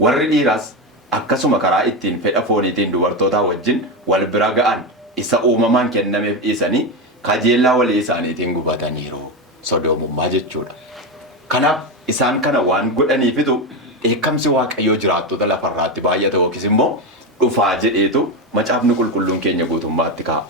Warri dhiiraas akkasuma karaa ittiin fedha fooniitiin dubartootaa wajjin wal bira ga'an isa uumamaan kennameef dhiisanii kajeellaa walii isaaniitiin gubataniiru. Sodoomummaa jechuudha. Kanaaf isaan kana waan godhaniifitu dheekkamsi Waaqayyoo jiraattota lafarraatti baay'ata yookiis immoo dhufaa jedheetu macaafni qulqulluun keenya guutummaatti kaa'a.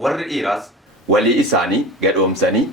Warri dhiiraas walii isaanii gadhoomsanii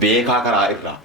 beekaa karaa irraa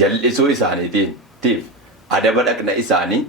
jal'isuu isaaniitiif adaba dhaqna isaanii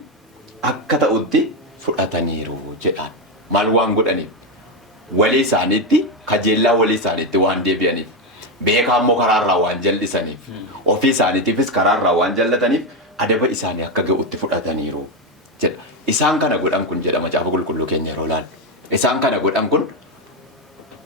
akka ta'utti fudhataniiru jedhaan. Maal waan godhaniif? Walii isaaniitti kajeellaa walii isaaniitti waan deebi'aniif. Beekaa immoo karaarraa waan jal'isaniif. Ofii isaaniitiifis karaarraa waan jallataniif adaba isaanii akka ga'utti fudhataniiru jedha. Isaan kana godhan kun jedha macaafa qulqulluu keenya yeroo ilaallu. Isaan kana godhan kun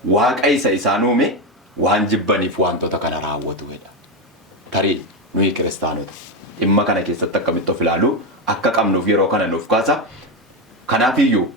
Waaqa isa isaan uume waan jibbaniif wantoota kana raawwatudha. Tarii nuyi kiristaanota dhimma kana keessatti akkamitti of ilaaluu akka qabnuuf yeroo kana nuuf kaasa. Kanaafiyyuu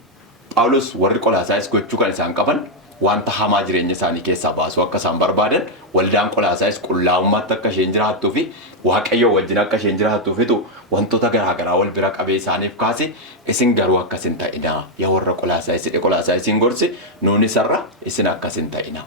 Phaawulos warri Qolaasaayis gochuu kan isaan qaban wanta hamaa jireenya isaanii keessaa baasuu akka isaan barbaadan waldaan Qolaasaayis qullaa'ummaatti akka isheen jiraattuu fi Waaqayyo wajjin akka isheen jiraattuufitu wantoota garaagaraa wal bira qabee isaaniif kaase isin garuu akkasin ta'inaa yaa warra Qolaasaayis hidhe Qolaasaayisiin gorsi nuunis irra isin akkasin ta'inaa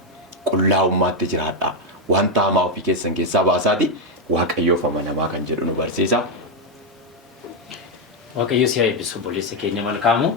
qullaa'ummaatti jiraadhaa wanta hamaa ofii keessan keessaa baasaati Waaqayyoof amanamaa kan jedhu nu barsiisa. Waaqayyo si haa eebbisu obboleessa keenya malkaamu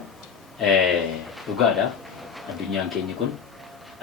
dhugaadha addunyaan keenya kun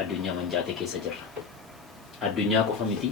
addunyaa manjaate keessa jirra. Addunyaa qofa miti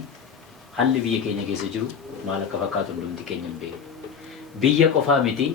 halli biyya keenya keessa jiru maal akka fakkaatu hundumti keenya hin beeknu. Biyya qofaa miti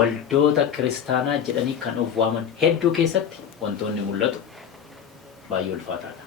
waldoota kiristaanaa jedhanii kan of waaman hedduu keessatti wantoonni mul'atu baay'ee ulfaataadha.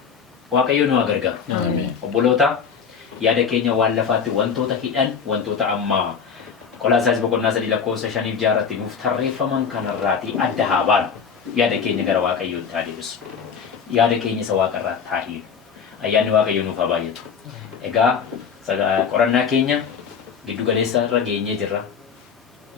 Waaqayyo nu haa gargaaru. Obboloota yaada keenya waan lafaatti wantoota hidhan wantoota ammaa Qolaasaayis boqonnaa 3 lakkoofsa 5-6 nuuf tarreeffaman kanarraatii adda haa baanu. Yaada keenya gara Waaqayyootti haa deebisu. Yaada keenya isa Waaqarraatti haa hiinu. Ayyaanni Waaqayyo nuuf haa baay'atu. Egaa qorannaa keenya giddu galeessa irra geenyee jirra.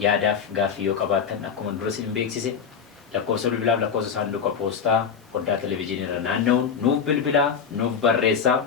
Yaadaaf gaaffii yoo qabaattan akkuma dura isin beeksise lakkoofsa bilbilaaf lakkoofsa saanduqa poostaa foddaa televezyiinii irra naanna'uun nuuf bilbilaa nuuf barreessaa.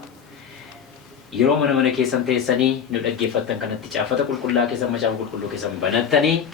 Yeroo mana keessan teessanii nu dhaggeeffattan kanatti caafata qulqullaa keessan macaafa qulqulluu keessan banattanii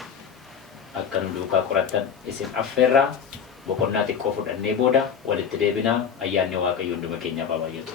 akka nu duukaa qorattan isin affeerraa boqonnaa xiqqoo fudhannee booda walitti deebinaa ayyaanni Waaqayyo hunduma keenyaaf haa baay'atu.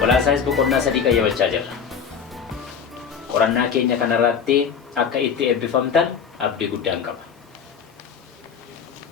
Qolaasaayis boqonnaa 3 qayyabachaa jirra. Qorannaa keenya kanarratti akka itti eebbifamtan abdii guddaan qaba.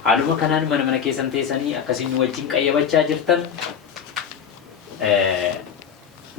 Haaluma kanaan mana keessan teessanii akkasiin nu wajjin qayyabachaa jirtan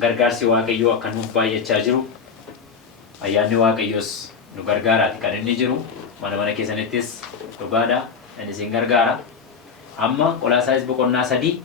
gargaarsi Waaqayyoo akka nuuf baay'achaa jiru ayyaanni Waaqayyoos nu gargaaraati kan inni jiru mana keessanittis dhugaadha inni isin gargaara. Amma Qolaasaayis boqonnaa 3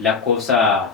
lakkoofsa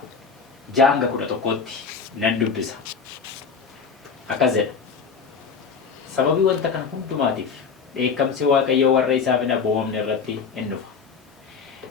6-11tti nan dubbisa. Akkas jedha. Sababii wanta kana hundumaatiif dheekkamsi Waaqayyoo warra isaaf hin abboomamne irratti in dhufa.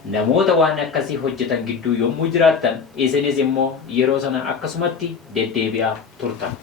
Namoota waan akkasii hojjetan gidduu yommuu jiraattan isinis immoo yeroo sana akkasumatti deddeebi'aa turtan.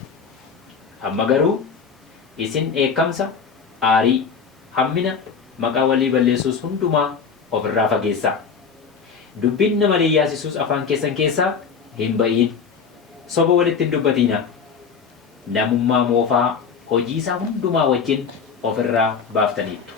Amma garuu isin dheekkamsa, aarii, hammina, maqaa walii balleessuus hundumaa ofirraa fageessaa. Dubbiin nama yaasisuus afaan keessan keessaa hin ba'iin. Soba walitti hin dubbatiina. Namummaa moofaa hojii isaa hundumaa wajjin ofirraa baaftaniittu.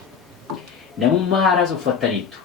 Namummaa haaraas uffattaniittu.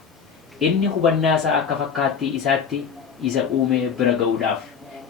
Inni hubannaa isaa akka fakkaattii isaatti isa uumee bira ga'uudhaaf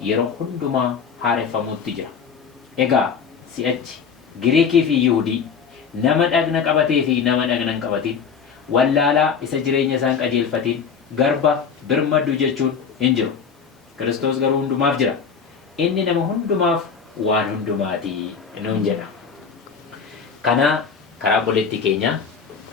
yeroo hundumaa haareffamuutti jira. Egaa si'achi Giriikii fi Yihuudii nama dhagna qabatee fi nama dhagna hin qabatin wallaalaa isa jireenya isaan qajeelfatiin garba birmaddu jechuun hin jiru. Kiristoos garuu hundumaaf jira. Inni nama hundumaaf waan hundumaatii nuun jedha. Kana karaa obboleettii keenya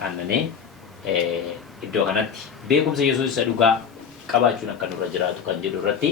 aannanee iddoo kanatti beekumsa Yesuus isa dhugaa qabaachuun akka nurra jiraatu kan jedhu irratti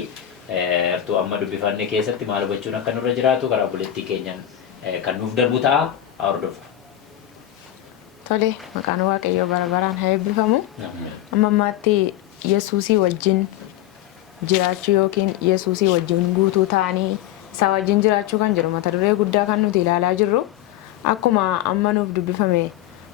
ertuu amma dubbifanne keessatti maal hubachuun akka nurra jiraatu karaa obboleettii keenyaan kan nuuf darbu ta'a haa hordofu. Tole, maqaan Waaqayyoo bara baraan haa eebbifamu. Amma ammaatti Yesuusii wajjin jiraachuu yookiin Yesuusii wajjin guutuu ta'anii isa wajjin jiraachuu kan jedhu mata duree guddaa kan nuti ilaalaa jirru. Akkuma amma nuuf dubbifame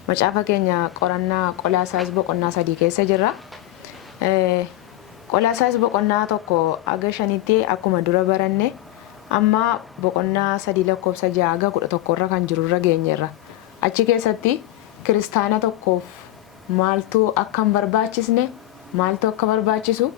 macaafa keenya qorannaa Qolaasaayis boqonnaa 3 keessa jirra. Qolaasaayis boqonnaa 1-5tti akkuma dura baranne amma boqonnaa 3 lakkoofsa 6-11 irra kan jiru irra geenyeerra. Achi keessatti kiristaana tokkoof maaltu akka hin barbaachisne maaltu akka barbaachisu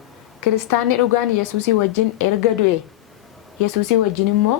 kiristaanni dhugaan Yesuusii wajjin erga du'e Yesuusii wajjin immoo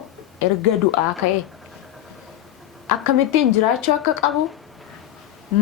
erga du'aa ka'e akkamittiin jiraachuu akka qabu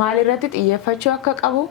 maal irratti xiyyeeffachuu akka qabu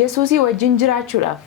Yesuusii wajjin jiraachuudhaaf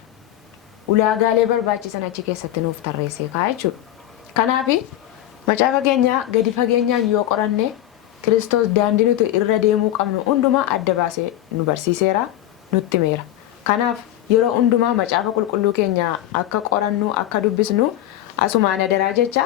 ulaagaalee barbaachisan achi keessatti nuuf tarreessee kaa'e jechuudha. Kanaaf macaafa keenya gadi fageenyaan yoo qoranne Kiristoos daandii nuti irra deemuu qabnu hundumaa adda baasee nu barsiiseera nutti himeera. Kanaaf yeroo hundumaa macaafa qulqulluu keenya akka qorannu akka dubbisnu asumaan adaraa jecha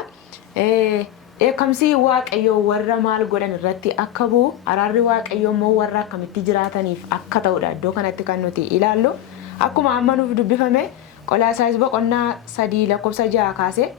eekamsi waaqayyoo warra maal godhan irratti akka bu'u araarri waaqayyoo immoo warra akkamitti jiraataniif akka ta'udha iddoo kanatti kan nuti ilaallu. Akkuma amma nuuf dubbifame Qolaasaayis boqonnaa 3 lakkoofsa 6 kaasee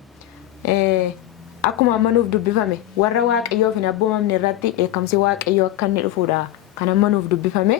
akkuma amma nuuf dubbifame warra waaqayyoof hin abboomamne irratti eekamsi waaqayyoo akka inni dhufuudha kan amma nuuf dubbifame.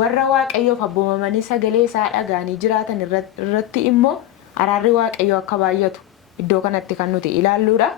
Warra waaqayyoof abboomamanii sagalee isaa dhagaanii jiraatan irratti immoo araarri waaqayyoo akka baay'atu iddoo kanatti kan nuti ilaalluudha.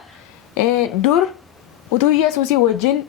Dur utuu Yesuusii wajjin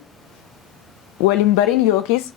waliin barin yookiis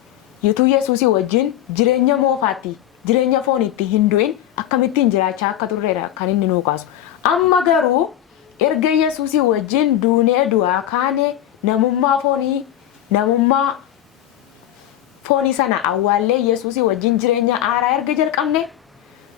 utuu Yesuusii wajjin jireenya moofaatti jireenya foonitti hin du'in akkamittiin jiraachaa akka turreedha kan inni nuu kaasu. Amma garuu erga Yesuusii wajjin duunee du'aa kaane namummaa foonii sana awwaallee Yesuusii wajjin jireenya haaraa erga jalqabne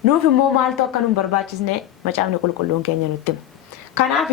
nuuf immoo maaltu akka nun barbaachisne macaafni qulqulluun keenya nutti hima. Kanaaf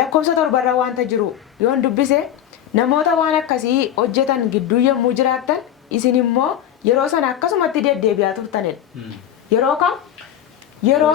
lakkoofsa 7 irra wanta jiru yoon dubbise namoota waan akkasii hojjetan gidduu yommuu jiraattan isin immoo yeroo sana akkasumatti deddeebi'aa turtanidha. Yeroo kam yeroo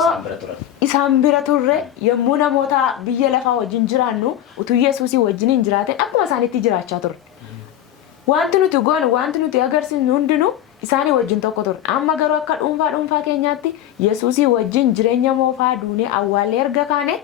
isaan bira turre yommuu namoota biyya lafaa wajjin jiraannu utuu Yesuusii wajjin hin jiraatin akkuma isaanitti jiraachaa turre. Wanti nuti goonu wanti nuti agarsiisnu hundinuu isaanii wajjin tokko ture. Amma garuu akka dhuunfaa keenyaatti Yesuusii wajjin jireenya moofaa duunee awwaallee erga kaane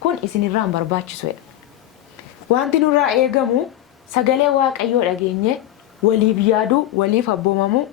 kun isinirraa hin barbaachisuudha. Wanti nurraa eegamu sagalee waaqayyoo dhageenye waliif yaaduu waliif abboomamu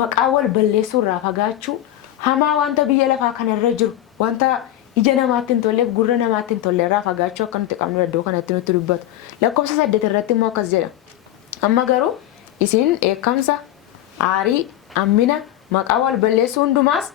maqaa wal balleessuu irraa fagaachuu hamaa wanta biyya lafaa kanarra jiru wanta ija namaatti hin tolleef gurra namaatti hin tolle irraa fagaachuu akka nuti qabnu iddoo kanatti nutti dubbatu. Lakkoofsa 8 irratti immoo akkas jedha. Amma garuu isin eekamsa aarii ammina maqaa wal balleessuu hundumaas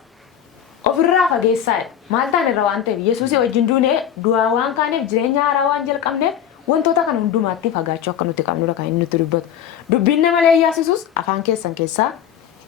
ofirraa fageessaa. Maal ta'an irra waan ta'eef Yesuusii wajjin duunee du'aa waan kaaneef jireenya haaraa waan jalqabneef wantoota kana hundumaatti fagaachuu akka nuti qabnudha kan inni nutti dubbatu. Dubbiin nama leeyyaasisus afaan keessan keessaa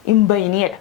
hin bayiniidha.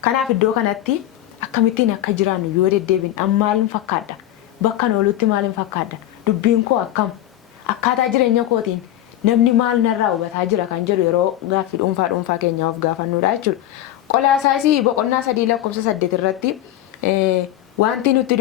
Kanaaf iddoo kanatti akkamittiin akka jiraannu yoo deddeebin maal fakkaadha bakka noolutti maal fakkaadha dubbiin koo akkam akkaataa jireenya kootiin namni maal narraa hubataa jira kan jedhu yeroo gaaffii dhuunfaa keenya of gaafannuudha jechuudha. Qolaasaayis boqonnaa 3 lakkoofsa 8 irratti wanti nuti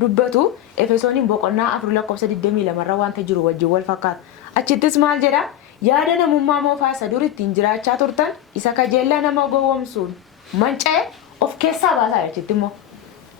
dubbatu Efesooniin boqonnaa 4 lakkoofsa 22 irra wanta jiru wajjin wal fakkaata. Achittis maal jedha yaada namummaa moofaa isa dur ittiin jiraachaa turtan isa kajeellaa nama gowwomsuun manca'e of keessaa baasaa achitti immoo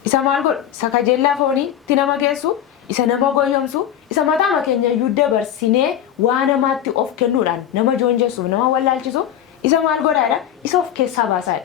isa maal godhu isa kajeellaa fooniitti nama geessu isa nama gowwomsu isa mataa keenya iyyuu dabarsinee waa namaatti of kennuudhaan nama joonjessuuf nama wallaalchisu isa maal godhaadha isa of keessaa baasaadha.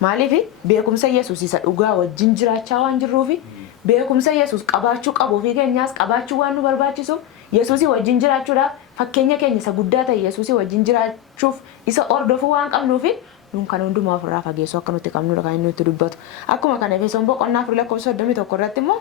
Maaliif beekumsa Yesuus isa dhugaa wajjin jiraachaa waan jirruufi beekumsa Yesuus qabaachuu qabuu fi keenyaas qabaachuu waan nu barbaachisu Yesuusii wajjin jiraachuudhaaf fakkeenya keenya isa guddaa ta'e Yesuusii wajjin jiraachuuf isa hordofuu waan qabnuufi nun kan hundumaa ofirraa fageessuu akka nuti qabnudha kan inni nutti dubbatu. Akkuma kana Efesoon boqonnaa 4 lakkoofsa 31 irratti immoo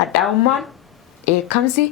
hadhaa'ummaan eekamsi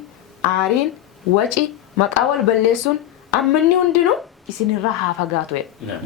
aariin waci maqaa wal balleessuun ammanni hundinuu isinirraa haa fagaatuudha.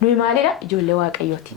Nuyi maalidha ijoollee waaqayyooti.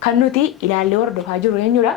Kan nuti ilaallee hordofaa jiru eenyudha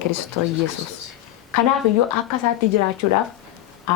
Kiristoos Yesuus. Kanaaf iyyuu akka isaatti jiraachuudhaaf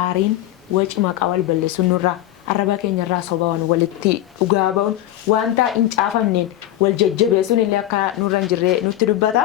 aariin waci maqaa wal balleessuun nurraa arraba keenyarraa sobaan walitti dhugaa ba'uun wanta hin caafamneen wal jajjabeessuun illee akka nurra hin jirre nutti dubbata.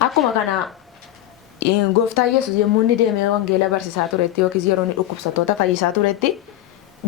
Akkuma kana gooftaa Yesuus yommuu inni deemee wangeela barsiisaa turetti yookiis yeroo inni dhukkubsattoota fayyisaa turetti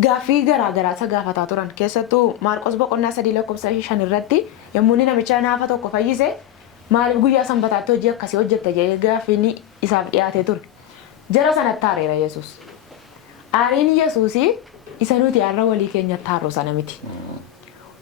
gaaffii garaagaraa isa gaafataa turan keessattuu Maarqos boqonnaa 3 lakkoofsa 5 irratti yommuu inni namicha naafa tokko fayyise maaliif guyyaa sanbataatti hojii akkasii hojjetta jedhee gaaffiin isaaf dhiyaatee ture. Jara sanatti aareera Yesuus. Aariin Yesuusii isa nuti har'a walii keenyatti haaroo sana miti.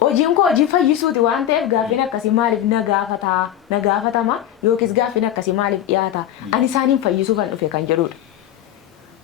Hojiin koo hojii fayyisuuti waan ta'eef gaaffiin akkasii maaliif na gaafatama yookiis gaaffiin akkasii maaliif dhiyaata ani isaaniin fayyisuufan dhufe kan jedhudha.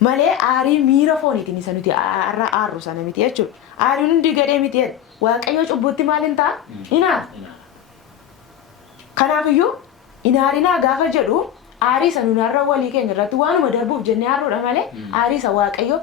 malee aarii miira fooniitiin isa nuti arra aarru sana miti jechuudha. Aariin hundi gadee miti Waaqayyo cubbuutti maal hin ta'a? Hinaara. Kanaafiyyuu hin aarinaa gaafa jedhu aarii isa nuti har'a walii keenya irratti waanuma darbuuf jennee aarruudha malee aarii isa Waaqayyo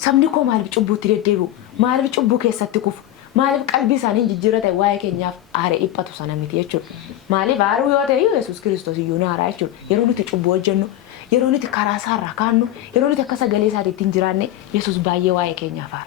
sabni koo maaliif cubbuutti deddeebi'u? Maaliif cubbuu keessatti kufu? Maaliif qalbii isaanii jijjiirrate waa'ee keenyaaf aaree dhiphatu sana miti jechuudha. Maaliif aaruu yoo ta'e Yesuus Kiristoos iyyuu naaraa jechuudha. Yeroo nuti cubbuu hojjennu, yeroo nuti karaa isaarraa kaannu, yeroo nuti akka sagalee isaatti ittiin jiraanne Yesuus baay'ee waa'ee keenyaaf aara.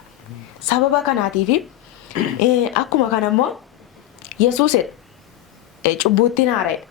Sababa kanaatiif akkuma kana immoo Yesuus cubbuutti naara'edha.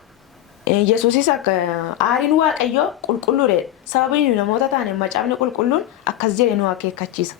Yesuusis akka aariin Waaqayyoo qulqulluudha. Sababiin namoota taane macaafni qulqulluun akkas jedhee nu akeekkachiisa.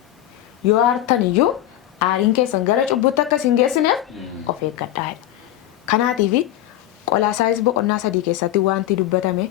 Yoo aartan iyyuu aariin keessan gara cubbuutti akkas hin geessineef of eeggadhaa. Kanaatiif Qolaasaayis boqonnaa 3 keessatti wanti dubbatame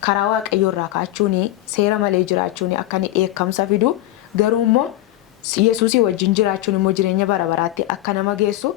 karaa Waaqayyoo irraa kaachuun seera malee jiraachuun akka inni dheekkamsa fidu garuu immoo Yesuusii wajjin jiraachuun immoo jireenya bara baraatti akka nama geessu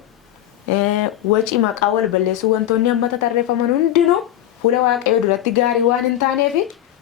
wacii maqaa wal balleessuu wantoonni hammata tarreeffaman hundinuu fuula Waaqayyoo duratti gaarii waan hin taaneef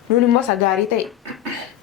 nuun immoo isa gaarii ta'e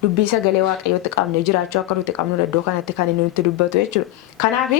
dubbii sagalee Waaqayyootti qabnee jiraachuu akka nuti qabnu iddoo kanatti kan inni nutti dubbatu jechuudha. Kanaaf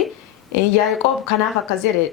Yaaqoob kanaaf akkas jedhe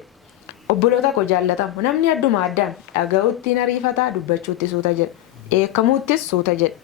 obboloota koo jaallatamu namni adduma addaan dhaga'uutti ariifata dubbachuutti suuta jedha eekkamuuttis suuta jedha.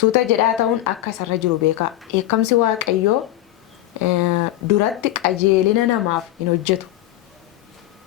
Suuta jedhaa ta'uun akka isarra jiru beekaa. Eekkamsi Waaqayyoo duratti qajeelina namaaf hin hojjetu.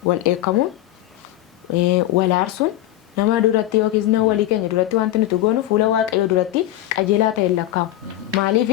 Wal eekkamuun wal aarsuun nama duratti yookiis nama walii keenya duratti wanti nuti goonu fuula Waaqayyoo duratti qajeelaa ta'e lakkaa'u. Maaliif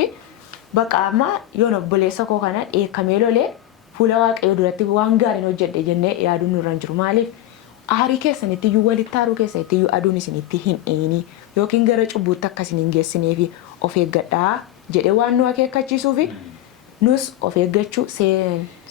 bakka amma yoon obboleessa koo kana dheekkamee lolee fuula Waaqayyoo duratti waan gaariin hojjedhe jennee yaaduun nurra hin jiru. Maaliif aarii keessanitti iyyuu walitti aaruu keessanitti iyyuu aduun isinitti hin dhiini yookiin gara cubbuutti akkas hin geessineef of eeggadhaa jedhee waan nu akeekkachiisuuf nus of eeggachuu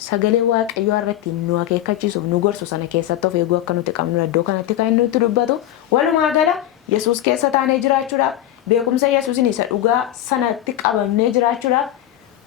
sagalee Waaqayyoo irratti nu akeekkachiisuuf nu gorsu sana keessatti of eeguu akka nuti qabnu iddoo kanatti kan inni nutti dubbatu. Walumaa gala Yesuus keessa taanee jiraachuudhaaf beekumsa Yesuusin isa dhugaa sanatti qabamnee jiraachuudhaaf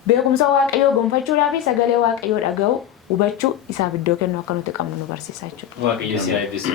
beekumsa Waaqayyoo gonfachuudhaaf sagalee Waaqayyoo dhaga'u hubachuu isaaf iddoo kennu akka nuti qabnu nu barsiisa jechuudha. Waaqayyo si eebbisu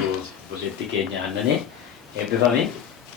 bulleetti keenya aannanii eebbifame.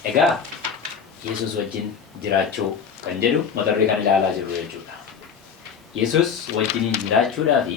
Egaa Yesuus wajjin jiraachuu kan jedhu mata duree kan ilaalaa jirru jechuudha. Yesuus wajjin jiraachuudhaaf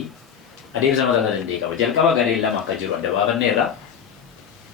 adeemsa mataa danda'e qaba. Jalqaba garee lama akka jiru adda baafanneerra.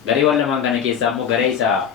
Gareewwan lamaan kana keessaa immoo garee isaa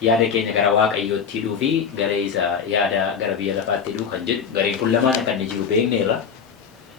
yaada keenya gara Waaqayyootti hidhuu fi garee isaa yaada gara biyya lafaatti hidhuu kan jedhu gareen kun lamaan akka inni jiru beekneerra.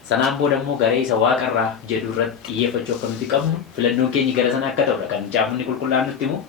Sanaan booda immoo garee isa Waaqarraa jedhu irratti xiyyeeffachuu akka nuti qabnu filannoon keenya gara sana akka ta'udha kan caafni qulqulluun nutti himu.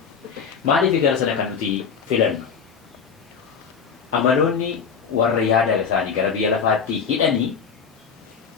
Maaliif gara sana kan nuti filannu? Amaloonni warra yaada isaanii gara biyya lafaatti hidhanii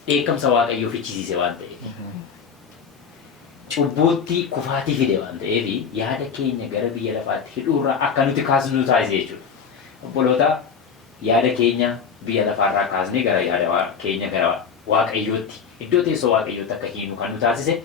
dheekkamsa Waaqayyoo fichisiise waan ta'eef. Cubbuutti kufaatii fide waan ta'eef yaada keenya gara biyya lafaatti hidhuurraa akka nuti kaasnu taasise jechuudha. Obboloota yaada keenya biyya lafaarraa kaasnee gara yaada keenya gara Waaqayyootti iddoo teessoo Waaqayyootti akka hiinu kan nu taasise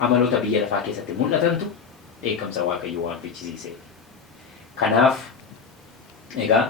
amaloota biyya lafaa keessatti mul'atantu dheekkamsa Waaqayyoo waan fichisiise. Kanaaf egaa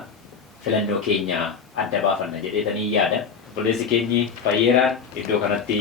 filannoo keenya adda baafanna jedheetanii yaada. Obboleessi keenyi Fayyeeraan iddoo kanatti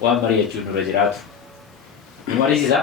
waan mari'achuun nurra jiraatu nu mariisisa.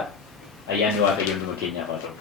Ayyaanni Waaqayyoo numa keenyaaf haa ta'u.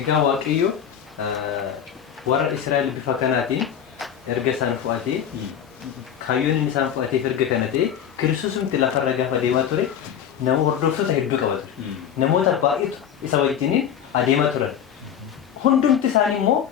Egaa Waaqayyo warra Israa'el bifa kanaatiin erga isaan fudhatee kaayyoon inni isaan fudhateef erga kana ta'e Kiristoosumti lafarra gaafa deemaa ture nama hordoftoota hedduu qaba ture. Namoota baay'eetu isa wajjin adeemaa turan. Hundumti isaanii immoo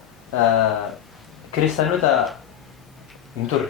kiristaanota hin turre.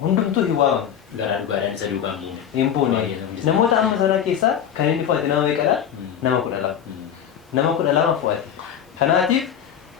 Hundumtuu hin waamamu. Garaa dhugaadhaan isa duukaan buune. Hin buune. Namoota amma sana keessaa kan inni fudhate nama meeqadha? Nama 12. Nama 12 fudhate. Kanaatiif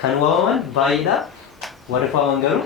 kan waamaman baay'eedha. Warri waamaman garuu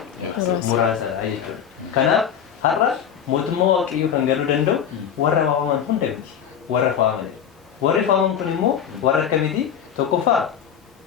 muraasadha jechuudha. Kanaaf har'a mootummaa Waaqayyoo kan galuu danda'u warra waamaman hunda miti. Warra waamaman. Warri waamaman kun immoo warra akkamiiti? Tokkoffaa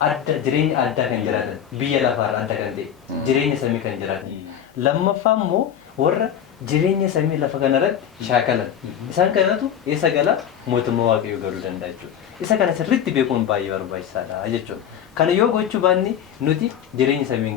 adda jireenya addaa kan jiraatan biyya lafaarra adda kan ta'e jireenya samii kan jiraatan. Lammaffaa immoo warra jireenya samii lafa kanarratti shaakalan. Isaan kanatu eessa gala mootummaa Waaqayyoo galuu danda'a jechuudha. Isa kana sirriitti beekuun baay'ee barbaachisaadha jechuudha. Kana yoo gochuu baanne nuti jireenya samii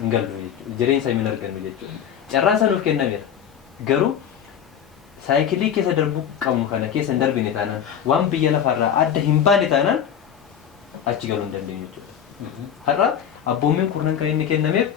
hin gallu jechuudha. Jireenya samii hin argannu jechuudha. Carraan sanuuf kennameera. Garuu saayikilii keessa darbuu qabnu kana keessa hin darbine taanaan waan biyya lafaarraa adda hin baane taanaan achi galuu hin dandeenyu jechuudha. Har'a abboommiin kurnan kan inni kennameef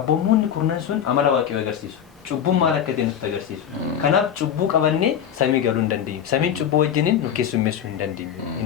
abboommoonni kurnan sun amala waaqayyoo agarsiisu. Cubbuun maal akka ta'e nutti agarsiisu. Kanaaf cubbuu qabannee samii galuu hin dandeenyu. Samiin cubbuu wajjiniin nu keessummeessuu hin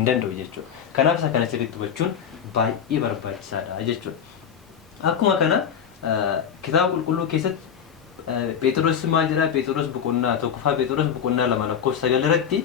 danda'u jechuudha. Kanaaf isa kana sirriitti hubachuun baay'ee barbaachisaadha jechuudha. Akkuma kana kitaaba qulqulluu keessatti Phexros maal jedhaa? Phexros boqonnaa tokkoffaa Phexros boqonnaa 2 lakkoofsa 9 irratti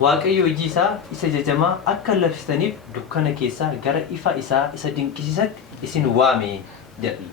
waaqayyo hojii isaa isa jajamaa akka labsitaniif dukkana keessaa gara ifa isaa isa dinqisiisatti isin waame jedha.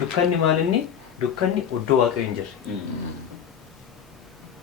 Dukkanni maal inni? Dukkanni oddoo waaqayyo hin jirre.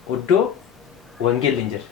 Oddoo wangeelli hin jirre.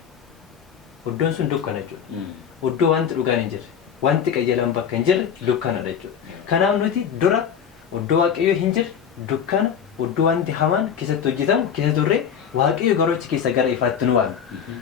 Oddoon sun dukkana jechuudha. Oddoo wanti dhugaan hin jirre. Wanti qajeelaan bakka hin jirre dukkanadha jechuudha. Kanaaf nuti dura oddoo waaqayyo hin jirre dukkana oddoo wanti hamaan keessatti hojjetamu keessa turre waaqayyo garoochi keessa gara ifaatti nu waame.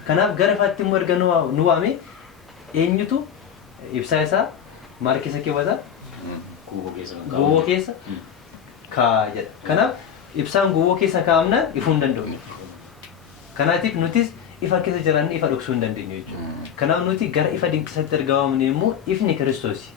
Kanaaf gara ifaatti immoo erga nu waame eenyutu ibsaa isaa maal keessa keewwata? Gowwoo keessa kaa jedha. Kanaaf ibsaan gowwoo keessa kaa'amnaan ifuu hin danda'u. Kanaatiif nutis ifa keessa jiraannee ifa dhoksuu hin dandeenyu jechuudha. Kanaaf nuti gara ifa dinqisiisatti argamamne immoo ifni Kiristoosi.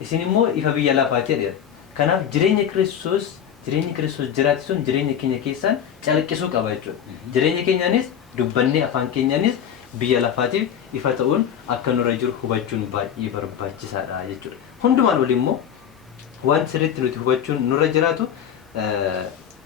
Isin immoo ifa biyya lafaati jedheera. Kanaaf jireenya Kiristoos jiraate sun jireenya keenya keessaan calaqqisuu qaba jechuudha. Jireenya keenyaanis dubbannee afaan keenyaanis biyya lafaatiif ifa ta'uun akka nurra jiru hubachuun baay'ee barbaachisaadha jechuudha. Hundumaan waliin immoo wanti sirriitti nuti hubachuun nurra jiraatu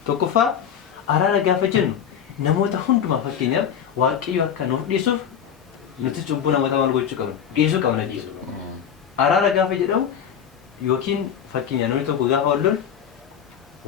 tokkoffaa araara gaafa jennu namoota hundumaa fakkeenyaaf waaqayyo akka nuuf dhiisuuf nuti cubbuu namoota maal gochuu qabna? Dhiisuu qabna jechuudha. Araara gaafa jedhamu yookiin fakkeenya namni tokko gaafa wal lolu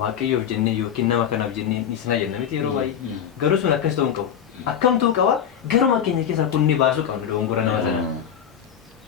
waaqayyoof jennee yookiin nama kanaaf jennee dhiisnaa jenna miti yeroo baay'ee. Garuu sun akkas ta'uu hin qabu. Akkam ta'uu qaba? Garuma keenya keessaa kunni baasuu qabna dogongora nama sana.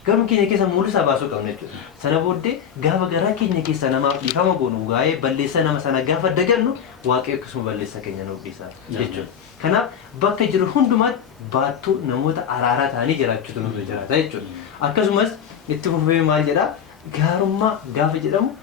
Garuma keenya keessaa mul'isaa baasuu qabna jechuudha. Sana booddee gaafa garaa keenya keessaa namaaf dhiifama goonu waa'ee balleessaa nama sana gaafa dagannu waaqayyo akkasuma balleessaa keenya nuuf dhiisa jechuudha. Kanaaf bakka jiru hundumaatti baattuu namoota araaraa ta'anii jiraachuutu nuti jiraata jechuudha. Akkasumas itti fufee maal jedhaa? Gaarummaa gaafa jedhamu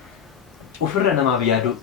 ofirra namaaf yaaduu.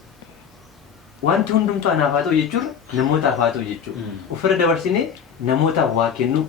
Wanti hundumtuu anaaf haa ta'u jechuudha namootaaf haa ta'u jechuudha. Ofirra dabarsinee namootaaf waa kennu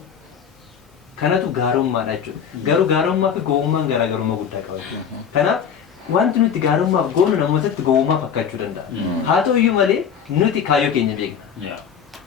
kanatu gaarummaadha jechuudha. Garuu gaarummaa fi gowwummaan garaagarummaa guddaa qaba jechuudha. Kanaaf wanti nuti gaarummaaf goonu namootatti gowwummaa fakkaachuu danda'a. Haa ta'u iyyuu malee nuti kaayyoo keenya beekna.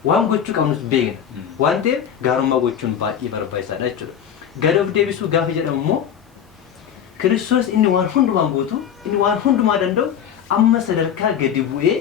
Waan gochuu qabnus beekna. Waan ta'eef gaarummaa gochuun baay'ee barbaachisaadha jechuudha. Gad of deebisuu gaafa jedhamu immoo Kiristoos inni waan hundumaan guutu, inni waan hundumaa danda'u amma sadarkaa gadi bu'ee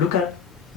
luka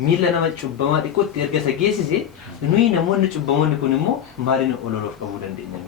miila nama cubbamaa xiqqootti erga isa geessise nuyi namoonni cubbamoonni kun immoo maaliin ololoof qabuu dandeenya?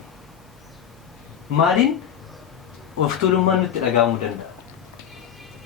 Maaliin of tuulummaan nutti dhaga'amuu danda'a?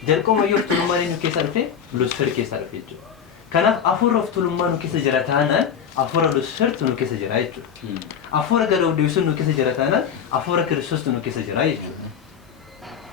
Jalqabuma yoo of tuulummaan nu keessa dhufe Luusfer keessaa dhufe jechuudha. Kanaaf hafuura of tuulummaa nu keessa jira taanaan hafuura Luusfertu nu keessa jira jechuudha. Hafuura gad of deebisuun nu keessa jira taanaan hafuura Kiristoostu nu keessa jira jechuudha.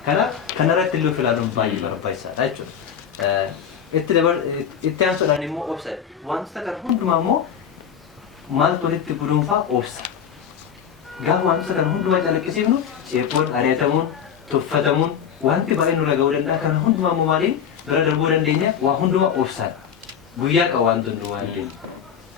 Kanaaf kanarratti illee of ilaaluun baay'ee barbaachisaadha jechuudha. Itti aansuudhaan immoo obsa. Wantoota kana hundumaa immoo maaltu walitti gudunfaa obsa. Gaafa wantoota kana hundumaa calaqqisiifnu ceepoon, ari'atamuun, tuffatamuun wanti baay'ee nurra ga'uu danda'a. Kana hundumaa immoo maaliin bira darbuu dandeenya? Waa hundumaa obsaadha. Guyyaa qaba wanti hunduu waan ta'eef.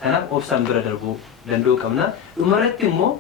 Kanaaf obsaan bira darbuu danda'uu qabna. Dhumarratti immoo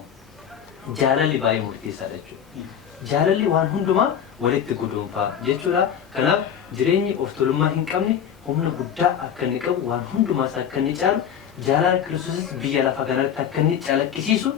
jaalalli baay'ee murteessaadha jechuudha. Jaalalli waan hundumaa walitti gudunfaa jechuudha. Kanaaf jireenyi of tuulummaa hin qabne humna guddaa akka inni qabu waan hundumaas akka inni caalu jaalala Kiristoosis biyya lafa kanarratti akka inni calaqqisiisu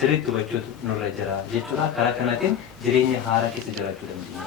sirriitti hubachuutu nurra jira jechuudha. Karaa kanaatiin jireenya haaraa keessa jiraachuu dandeenya.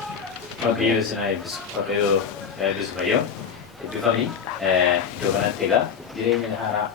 Waaqayyo isin haa eebbisu. Waaqayyo eebbisu fayyoo. Eebbifamii iddoo kanatti egaa jireenya haaraa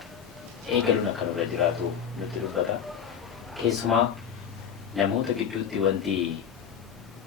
eegaluun akka nurra jiraatu nutti dubbata. Keessumaa namoota gidduutti wanti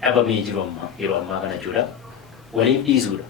dhabamee jiru amma yeroo ammaa kana jechuudha. Waliif dhiisuudha.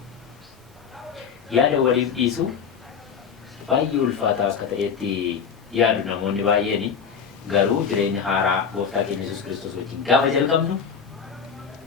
Yaada waliif dhiisuu baay'ee ulfaataa akka ta'etti yaadu namoonni baay'een garuu jireenya haaraa gooftaa keenya Yesuus Kiristoos wajjin gaafa jalqabnu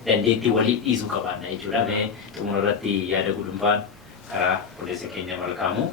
dandeettii waliif dhiisuu qabaanna jechuudha. Mee xumura irratti yaada gudunfaan karaa qulleessa keenya malkaamu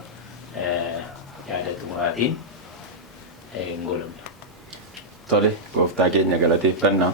yaada xumuraatiin hin goolabne. Tole, gooftaa keenya galateeffannaa.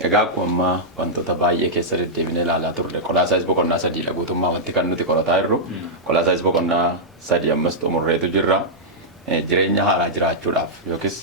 Egaa akkuma wantoota baay'ee keessa deddeebinee ilaalaa turre Qolaasaayis boqonnaa 3 guutummaa wanti kan nuti qorataa jirru Qolaasaayis boqonnaa 3 ammas xumurreetu jirra. Jireenya haaraa jiraachuudhaaf yookiis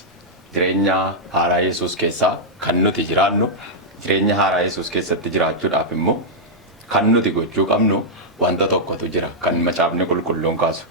jireenya haaraa Yesuus keessaa kan nuti jiraannu jireenya haaraa Yesuus keessatti jiraachuudhaaf immoo kan nuti gochuu qabnu wanta tokkotu jira kan macaafni qulqulluun kaasu.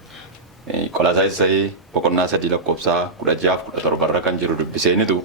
Qolaasaayis boqonnaa 3 lakkoofsa 16-17 irra kan jiru dubbiseenitu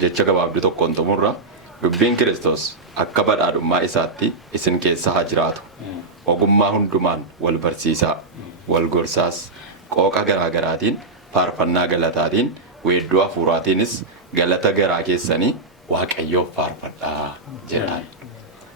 jecha gabaabduu tokkoon xumurra dubbiin Kiristoos akka badhaadhummaa isaatti isin keessa haa jiraatu. Ogummaa hundumaan wal barsiisaa, wal gorsaas, qooqa garaa garaatiin, faarfannaa galataatiin, weedduu hafuuraatiinis galata garaa keessanii Waaqayyoof faarfadhaa jedhaan.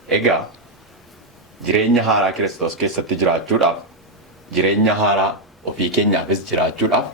Egaa jireenya haaraa Kiristoos keessatti jiraachuudhaaf jireenya haaraa ofii keenyaafis jiraachuudhaaf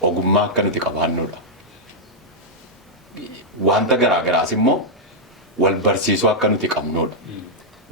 ogummaa akka nuti qabaannudha. Wanta garaa garaas immoo wal barsiisuu akka nuti qabnudha.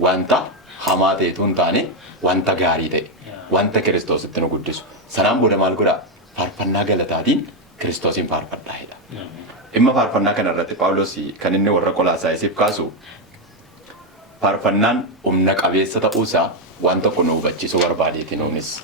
Wanta hamaa ta'etu hin taane wanta gaarii ta'e wanta Kiristoositti nu guddisu. Sanaan booda maal godhaa? Faarfannaa galataatiin Kiristoosiin faarfadhaa jedha. Dhimma faarfannaa kana irratti Phaawulos kan inni warra Qolaasaayisiif kaasu faarfannaan humna qabeessa ta'uusaa wanta kun nu hubachiisuu barbaadeeti nuunis.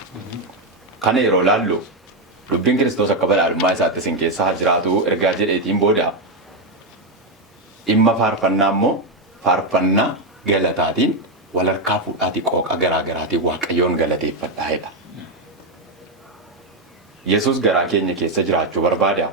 Kana yeroo laallu dubbiin Kiristoos akka badhaadhummaa isaatti isin keessa haa jiraatu ergaa jedheetiin booda dhimma faarfannaa immoo faarfannaa galataatiin wal harkaa fuudhaatii qooqa garaa garaatiin Waaqayyoon galateeffadhaa jedha. Yesuus garaa keenya keessa jiraachuu barbaada.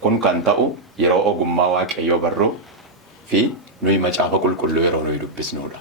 Kun kan ta'u yeroo ogummaa Waaqayyoo barruu fi nuyi macaafa qulqulluu yeroo nuyi dubbisnudha.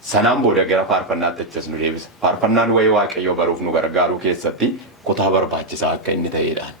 Sanaan booda gara faarfannaatti achas nu deebisa. Faarfannaan waa'ee Waaqayyoo baruuf nu gargaaruu keessatti kutaa barbaachisaa akka inni ta'edhaan.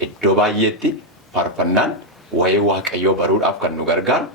Iddoo baay'eetti faarfannaan waa'ee Waaqayyoo baruudhaaf kan nu gargaaru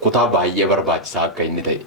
kutaa baay'ee barbaachisaa akka inni ta'e.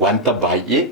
Wanta baay'ee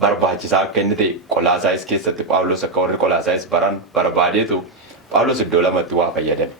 barbaachisaa akka inni ta'e Qolaasaayis keessatti Phaawulos akka warri Qolaasaayis baran barbaadeetu Phaawulos iddoo lamatti waa fayyadame.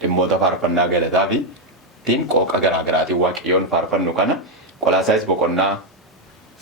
Dhimmoota faarfannaa galataa fi ittiin qooqa garaa garaatiin Waaqayyoon faarfannu kana Qolaasaayis boqonnaa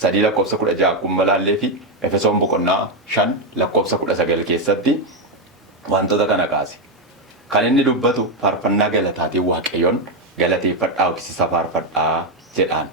3 lakkoofsa 16 akkuma laallee fi Efesoon boqonnaa 5 lakkoofsa 19 keessatti wantoota kana kaase. Kan inni dubbatu faarfannaa galataatiin Waaqayyoon galateeffadhaa yookiin faarfadhaa jedhaan.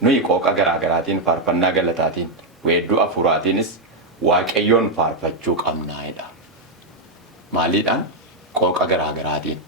Nuyi qooqa garaa garaatiin faarfannaa galataatiin weedduu hafuuraatiinis Waaqayyoon faarfachuu qabnaa jedha. Maaliidhaan? Qooqa garaa garaatiin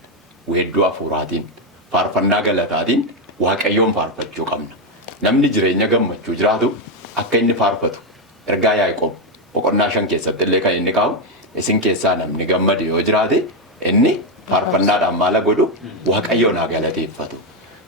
weedduu hafuuraatiin faarfannaa galataatiin Waaqayyoon faarfachuu qabna. Namni jireenya gammachuu jiraatu akka inni faarfatu ergaa Yaaqoob boqonnaa 5 keessatti illee kan inni kaa'u isin keessaa namni gammadu yoo jiraate inni faarfannaadhaan maal godhu Waaqayyoon haa galateeffatu.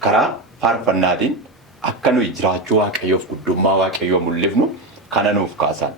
Karaa faarfannaatiin akka nuyi jiraachuu Waaqayyoof guddummaa Waaqayyoo mul'ifnu kana nuuf kaasan.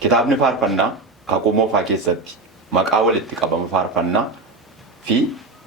Kitaabni faarfannaa kakuu moofaa keessatti maqaa walitti qabama faarfannaa fi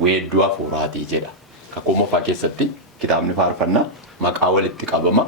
weedduu hafuuraatii jedha. Kakuu moofaa keessatti kitaabni faarfannaa maqaa walitti qabama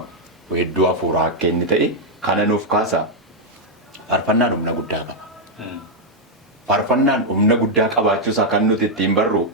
weedduu hafuuraa akka inni ta'e kana nuuf kaasa. Faarfannaan humna guddaa qaba. Faarfannaan humna guddaa qabaachuusaa kan nuti ittiin barru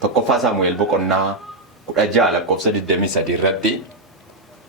tokkoffaa Saamu'eel boqonnaa 16 lakkoofsa 23 irratti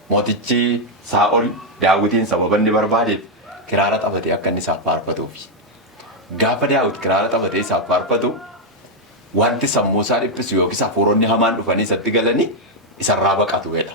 mootichi Saa'ol Daawitiin sababa inni barbaadeef kiraara taphatee akka inni isaaf faarfatuufi. Gaafa Daawit kiraara taphatee isaaf faarfatu wanti sammuu isaa dhiphisu yookiin hafuuronni hamaan dhufanii isatti galanii isarraa baqatu jedha.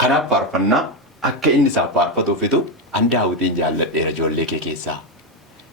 Kanaaf faarfannaa akka inni isaaf faarfatuufitu an Daawitiin jaalladheera ijoollee kee keessaa.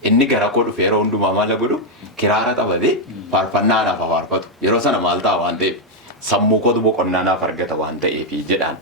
Inni gara koo dhufee yeroo hundumaa maal godhu kiraara taphatee faarfannaa naaf faarfatu. Yeroo sana maal ta'a waan ta'eef sammuu kootu boqonnaa naaf argata waan ta'eef jedhaan.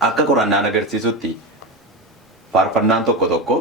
Akka qorannaan agarsiisutti faarfannaan tokko tokko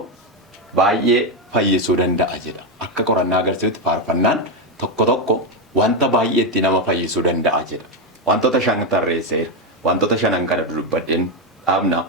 baay'ee fayyisuu danda'a jedha. Akka qorannaa agarsiisutti faarfannaan tokko tokko wanta baay'eetti nama fayyisuu danda'a jedha. Wantoota 5 tarreesseera. Wantoota 5 kana dubbadheen dhaabna.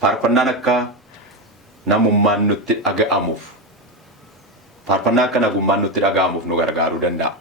Faarfannaan akka namummaan nutti dhaga'amuuf faarfannaa akka nagummaan nutti dhaga'amuuf nu gargaaruu danda'a.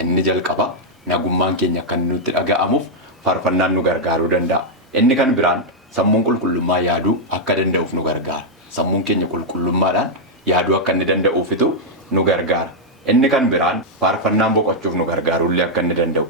Inni jalqaba nagummaan keenya akka nutti dhaga'amuuf faarfannaan nu gargaaruu danda'a. Inni kan biraan sammuun qulqullummaa yaaduu akka danda'uuf nu gargaara. Sammuun keenya qulqullummaadhaan yaaduu akka inni danda'uufitu nu gargaara. Inni kan biraan faarfannaan boqochuuf nu gargaaruullee akka inni danda'u.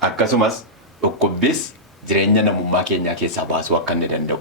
Akkasumas dhukkubbiis jireenya namummaa keenyaa keessaa baasuu akka inni danda'u.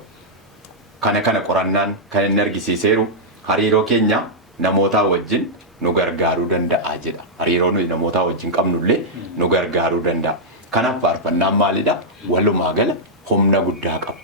Kana qorannaan kan inni argisiiseeru hariiroo keenya namootaa wajjin nu gargaaruu danda'a jedha. Hariiroo nuyi namootaa wajjin qabnullee nu gargaaruu danda'a. Kanaaf faarfannaan maalidha? Walumaa gala humna guddaa qaba.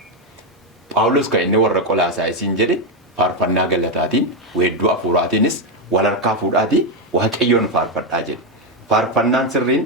Phaawulos kan inni warra Qolaasaayisiin jedhe faarfannaa galataatiin weedduu hafuuraatiinis wal harkaa fuudhaatii waaqayyoon faarfadhaa jedhe. Faarfannaan sirriin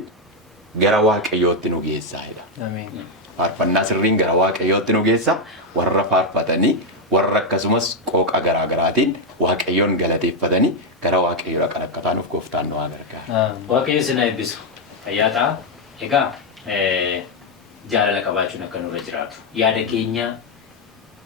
gara waaqayyootti nu geessaa jedha. Ameen. Faarfannaa sirriin gara waaqayyootti nu geessa warra faarfatanii warra akkasumas qooqa garaa garaatiin waaqayyoon galateeffatanii gara waaqayyoo dhaqan akka taanuuf gooftaan nu haa gargaaru. Waaqayyo isin eebbisu. Fayyaa ta'a. Egaa jaalala qabaachuun akka nurra jiraatu. Yaada keenya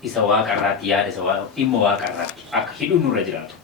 isa waaqarraatti yaada isa dhimma waaqarraatti akka hidhu nurra jiraatu.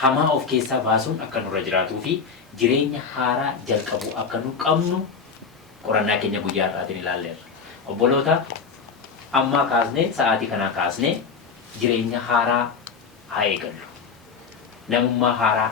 Hamaa of keessaa baasuun akka nurra jiraatuu fi jireenya haaraa jalqabu akka nu qabnu qorannaa keenya guyyaa har'aatiin ilaalleerra. Obboloota ammaa kaasnee sa'aatii kanaa kaasnee jireenya haaraa haa eegallu. Namummaa haaraa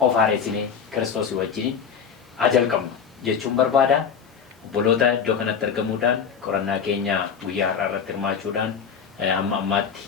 of haaressinee Kiristoos wajjin haa jalqabnu jechuun barbaada. Obboloota iddoo kanatti argamuudhaan qorannaa keenya guyyaa har'aa irratti hirmaachuudhaan amma ammaatti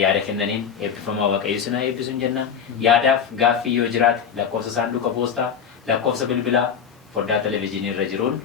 yaada kennaniin eebbifamaa waaqayyo isin haa eebbisu jenna. Yaadaaf gaaffii yoo jiraate lakkoofsa saanduqa poostaa lakkoofsa bilbilaa foddaa televezyiinii irra jiruun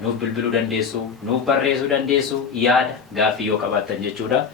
nuuf bilbiluu dandeessu, nuuf barreessuu dandeessu, yaada gaaffii yoo qabaattan jechuudha.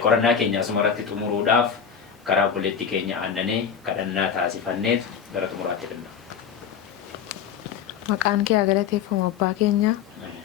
Qorannaa keenya asuma irratti xumuruudhaaf karaa obboleettii keenya aannanee kadhannaa taasifanneet gara xumuraatti deemna. Maqaan kee haa galateeffamu abbaa keenya.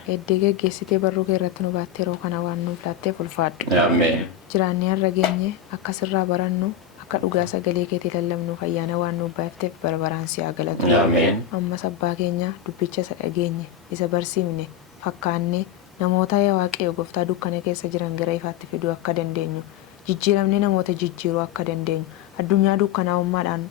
Heddii geggeessitee barruu kee irratti nu baattee yeroo kana waan nuuf laatteef ulfaadhu. Ameen. Jiraannee har'a geenye akka sirraa barannu akka dhugaa sagalee keetii lallabnuuf ayyaana waan nuuf baay'ifteef barbaraan si haa galatu. Ameen. Ammas abbaa keenya dubbicha isa dhageenye isa barsiifne fakkaannee namoota yaa waaqayyo gooftaa dukkana keessa jiran gara ifaatti fiduu akka dandeenyu jijjiiramnee namoota jijjiiruu akka dandeenyu addunyaa dukkanaa'ummaadhaan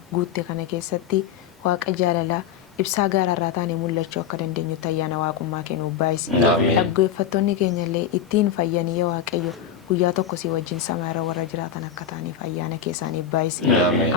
guutte kana keessatti waaqa jaalalaa ibsaa gaaraarraa taanee mul'achuu akka dandeenyutti ayyaana waaqummaa kennuuf baay'isi. Dhaggeeffattoonni keenya illee ittiin fayyanii yaa waaqayyo guyyaa tokko si wajjin samaa irra warra jiraatan akka taaniif ayyaana keessaaniif baay'isi.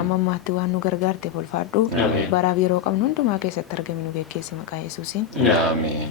Amma ammaatti waan nu gargaarteef ulfaadhu baraaf yeroo qabnu hundumaa keessatti argame nu geggeessi maqaa Yesuusiin. Ameen.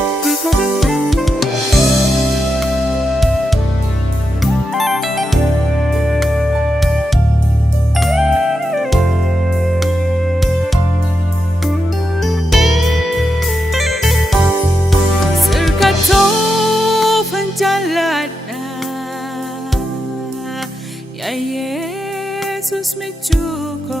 Yesus mechuko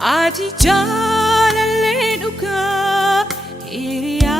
ati jalalle duka hiriya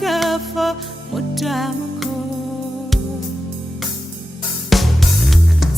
kafa mudamuko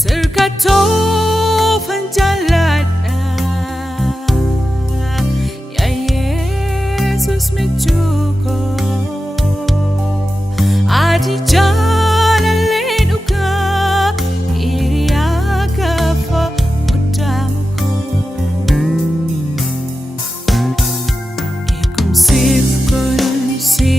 sirkato fanjalada ya Yesus mechuko ati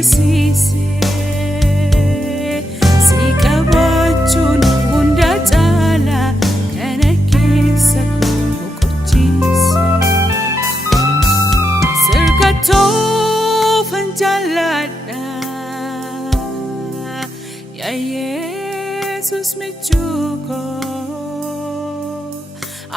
jechisiise si qabachuun hunda caala kana keessa boqochiise sirkatoo fanjaaladha yaa Yesus michuuko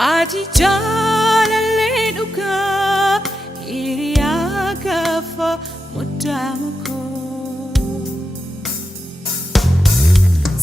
ati jaalallee dhugaa hiriyaa gaafa muddamu koo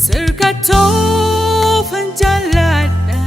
sirkatoo fanjaaladha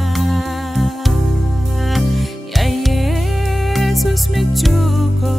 yaa Yesus michuuko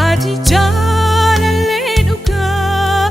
ati jaalallee dhugaa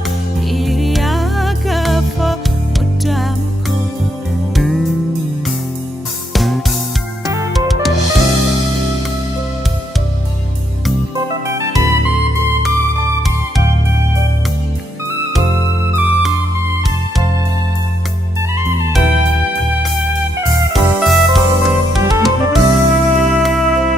hiriyaa gaafa muddamu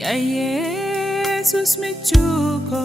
yaa Yesus michuuko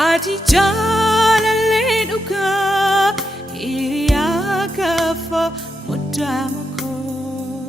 ati jaalallee dhugaa hiriyaa gaafa muddamu koo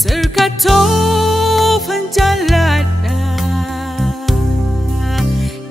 sirkatoo fanjaaladha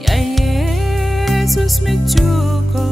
yaa Yesus michuuko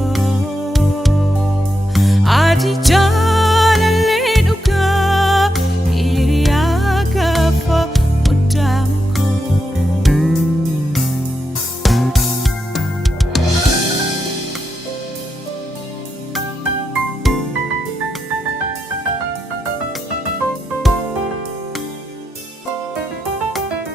ati jaalallee dhugaa hiriyaa gaafa muddamu koo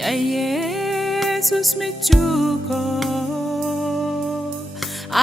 yaa Yesus michuuko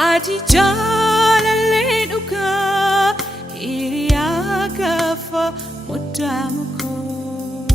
ati jaalallee dhugaa hiriyaa gaafa muddamu koo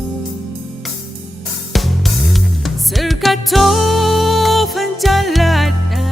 sirkatoo fanjaaladha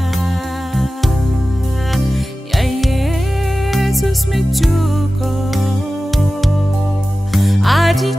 yaa Yesus michuuko ati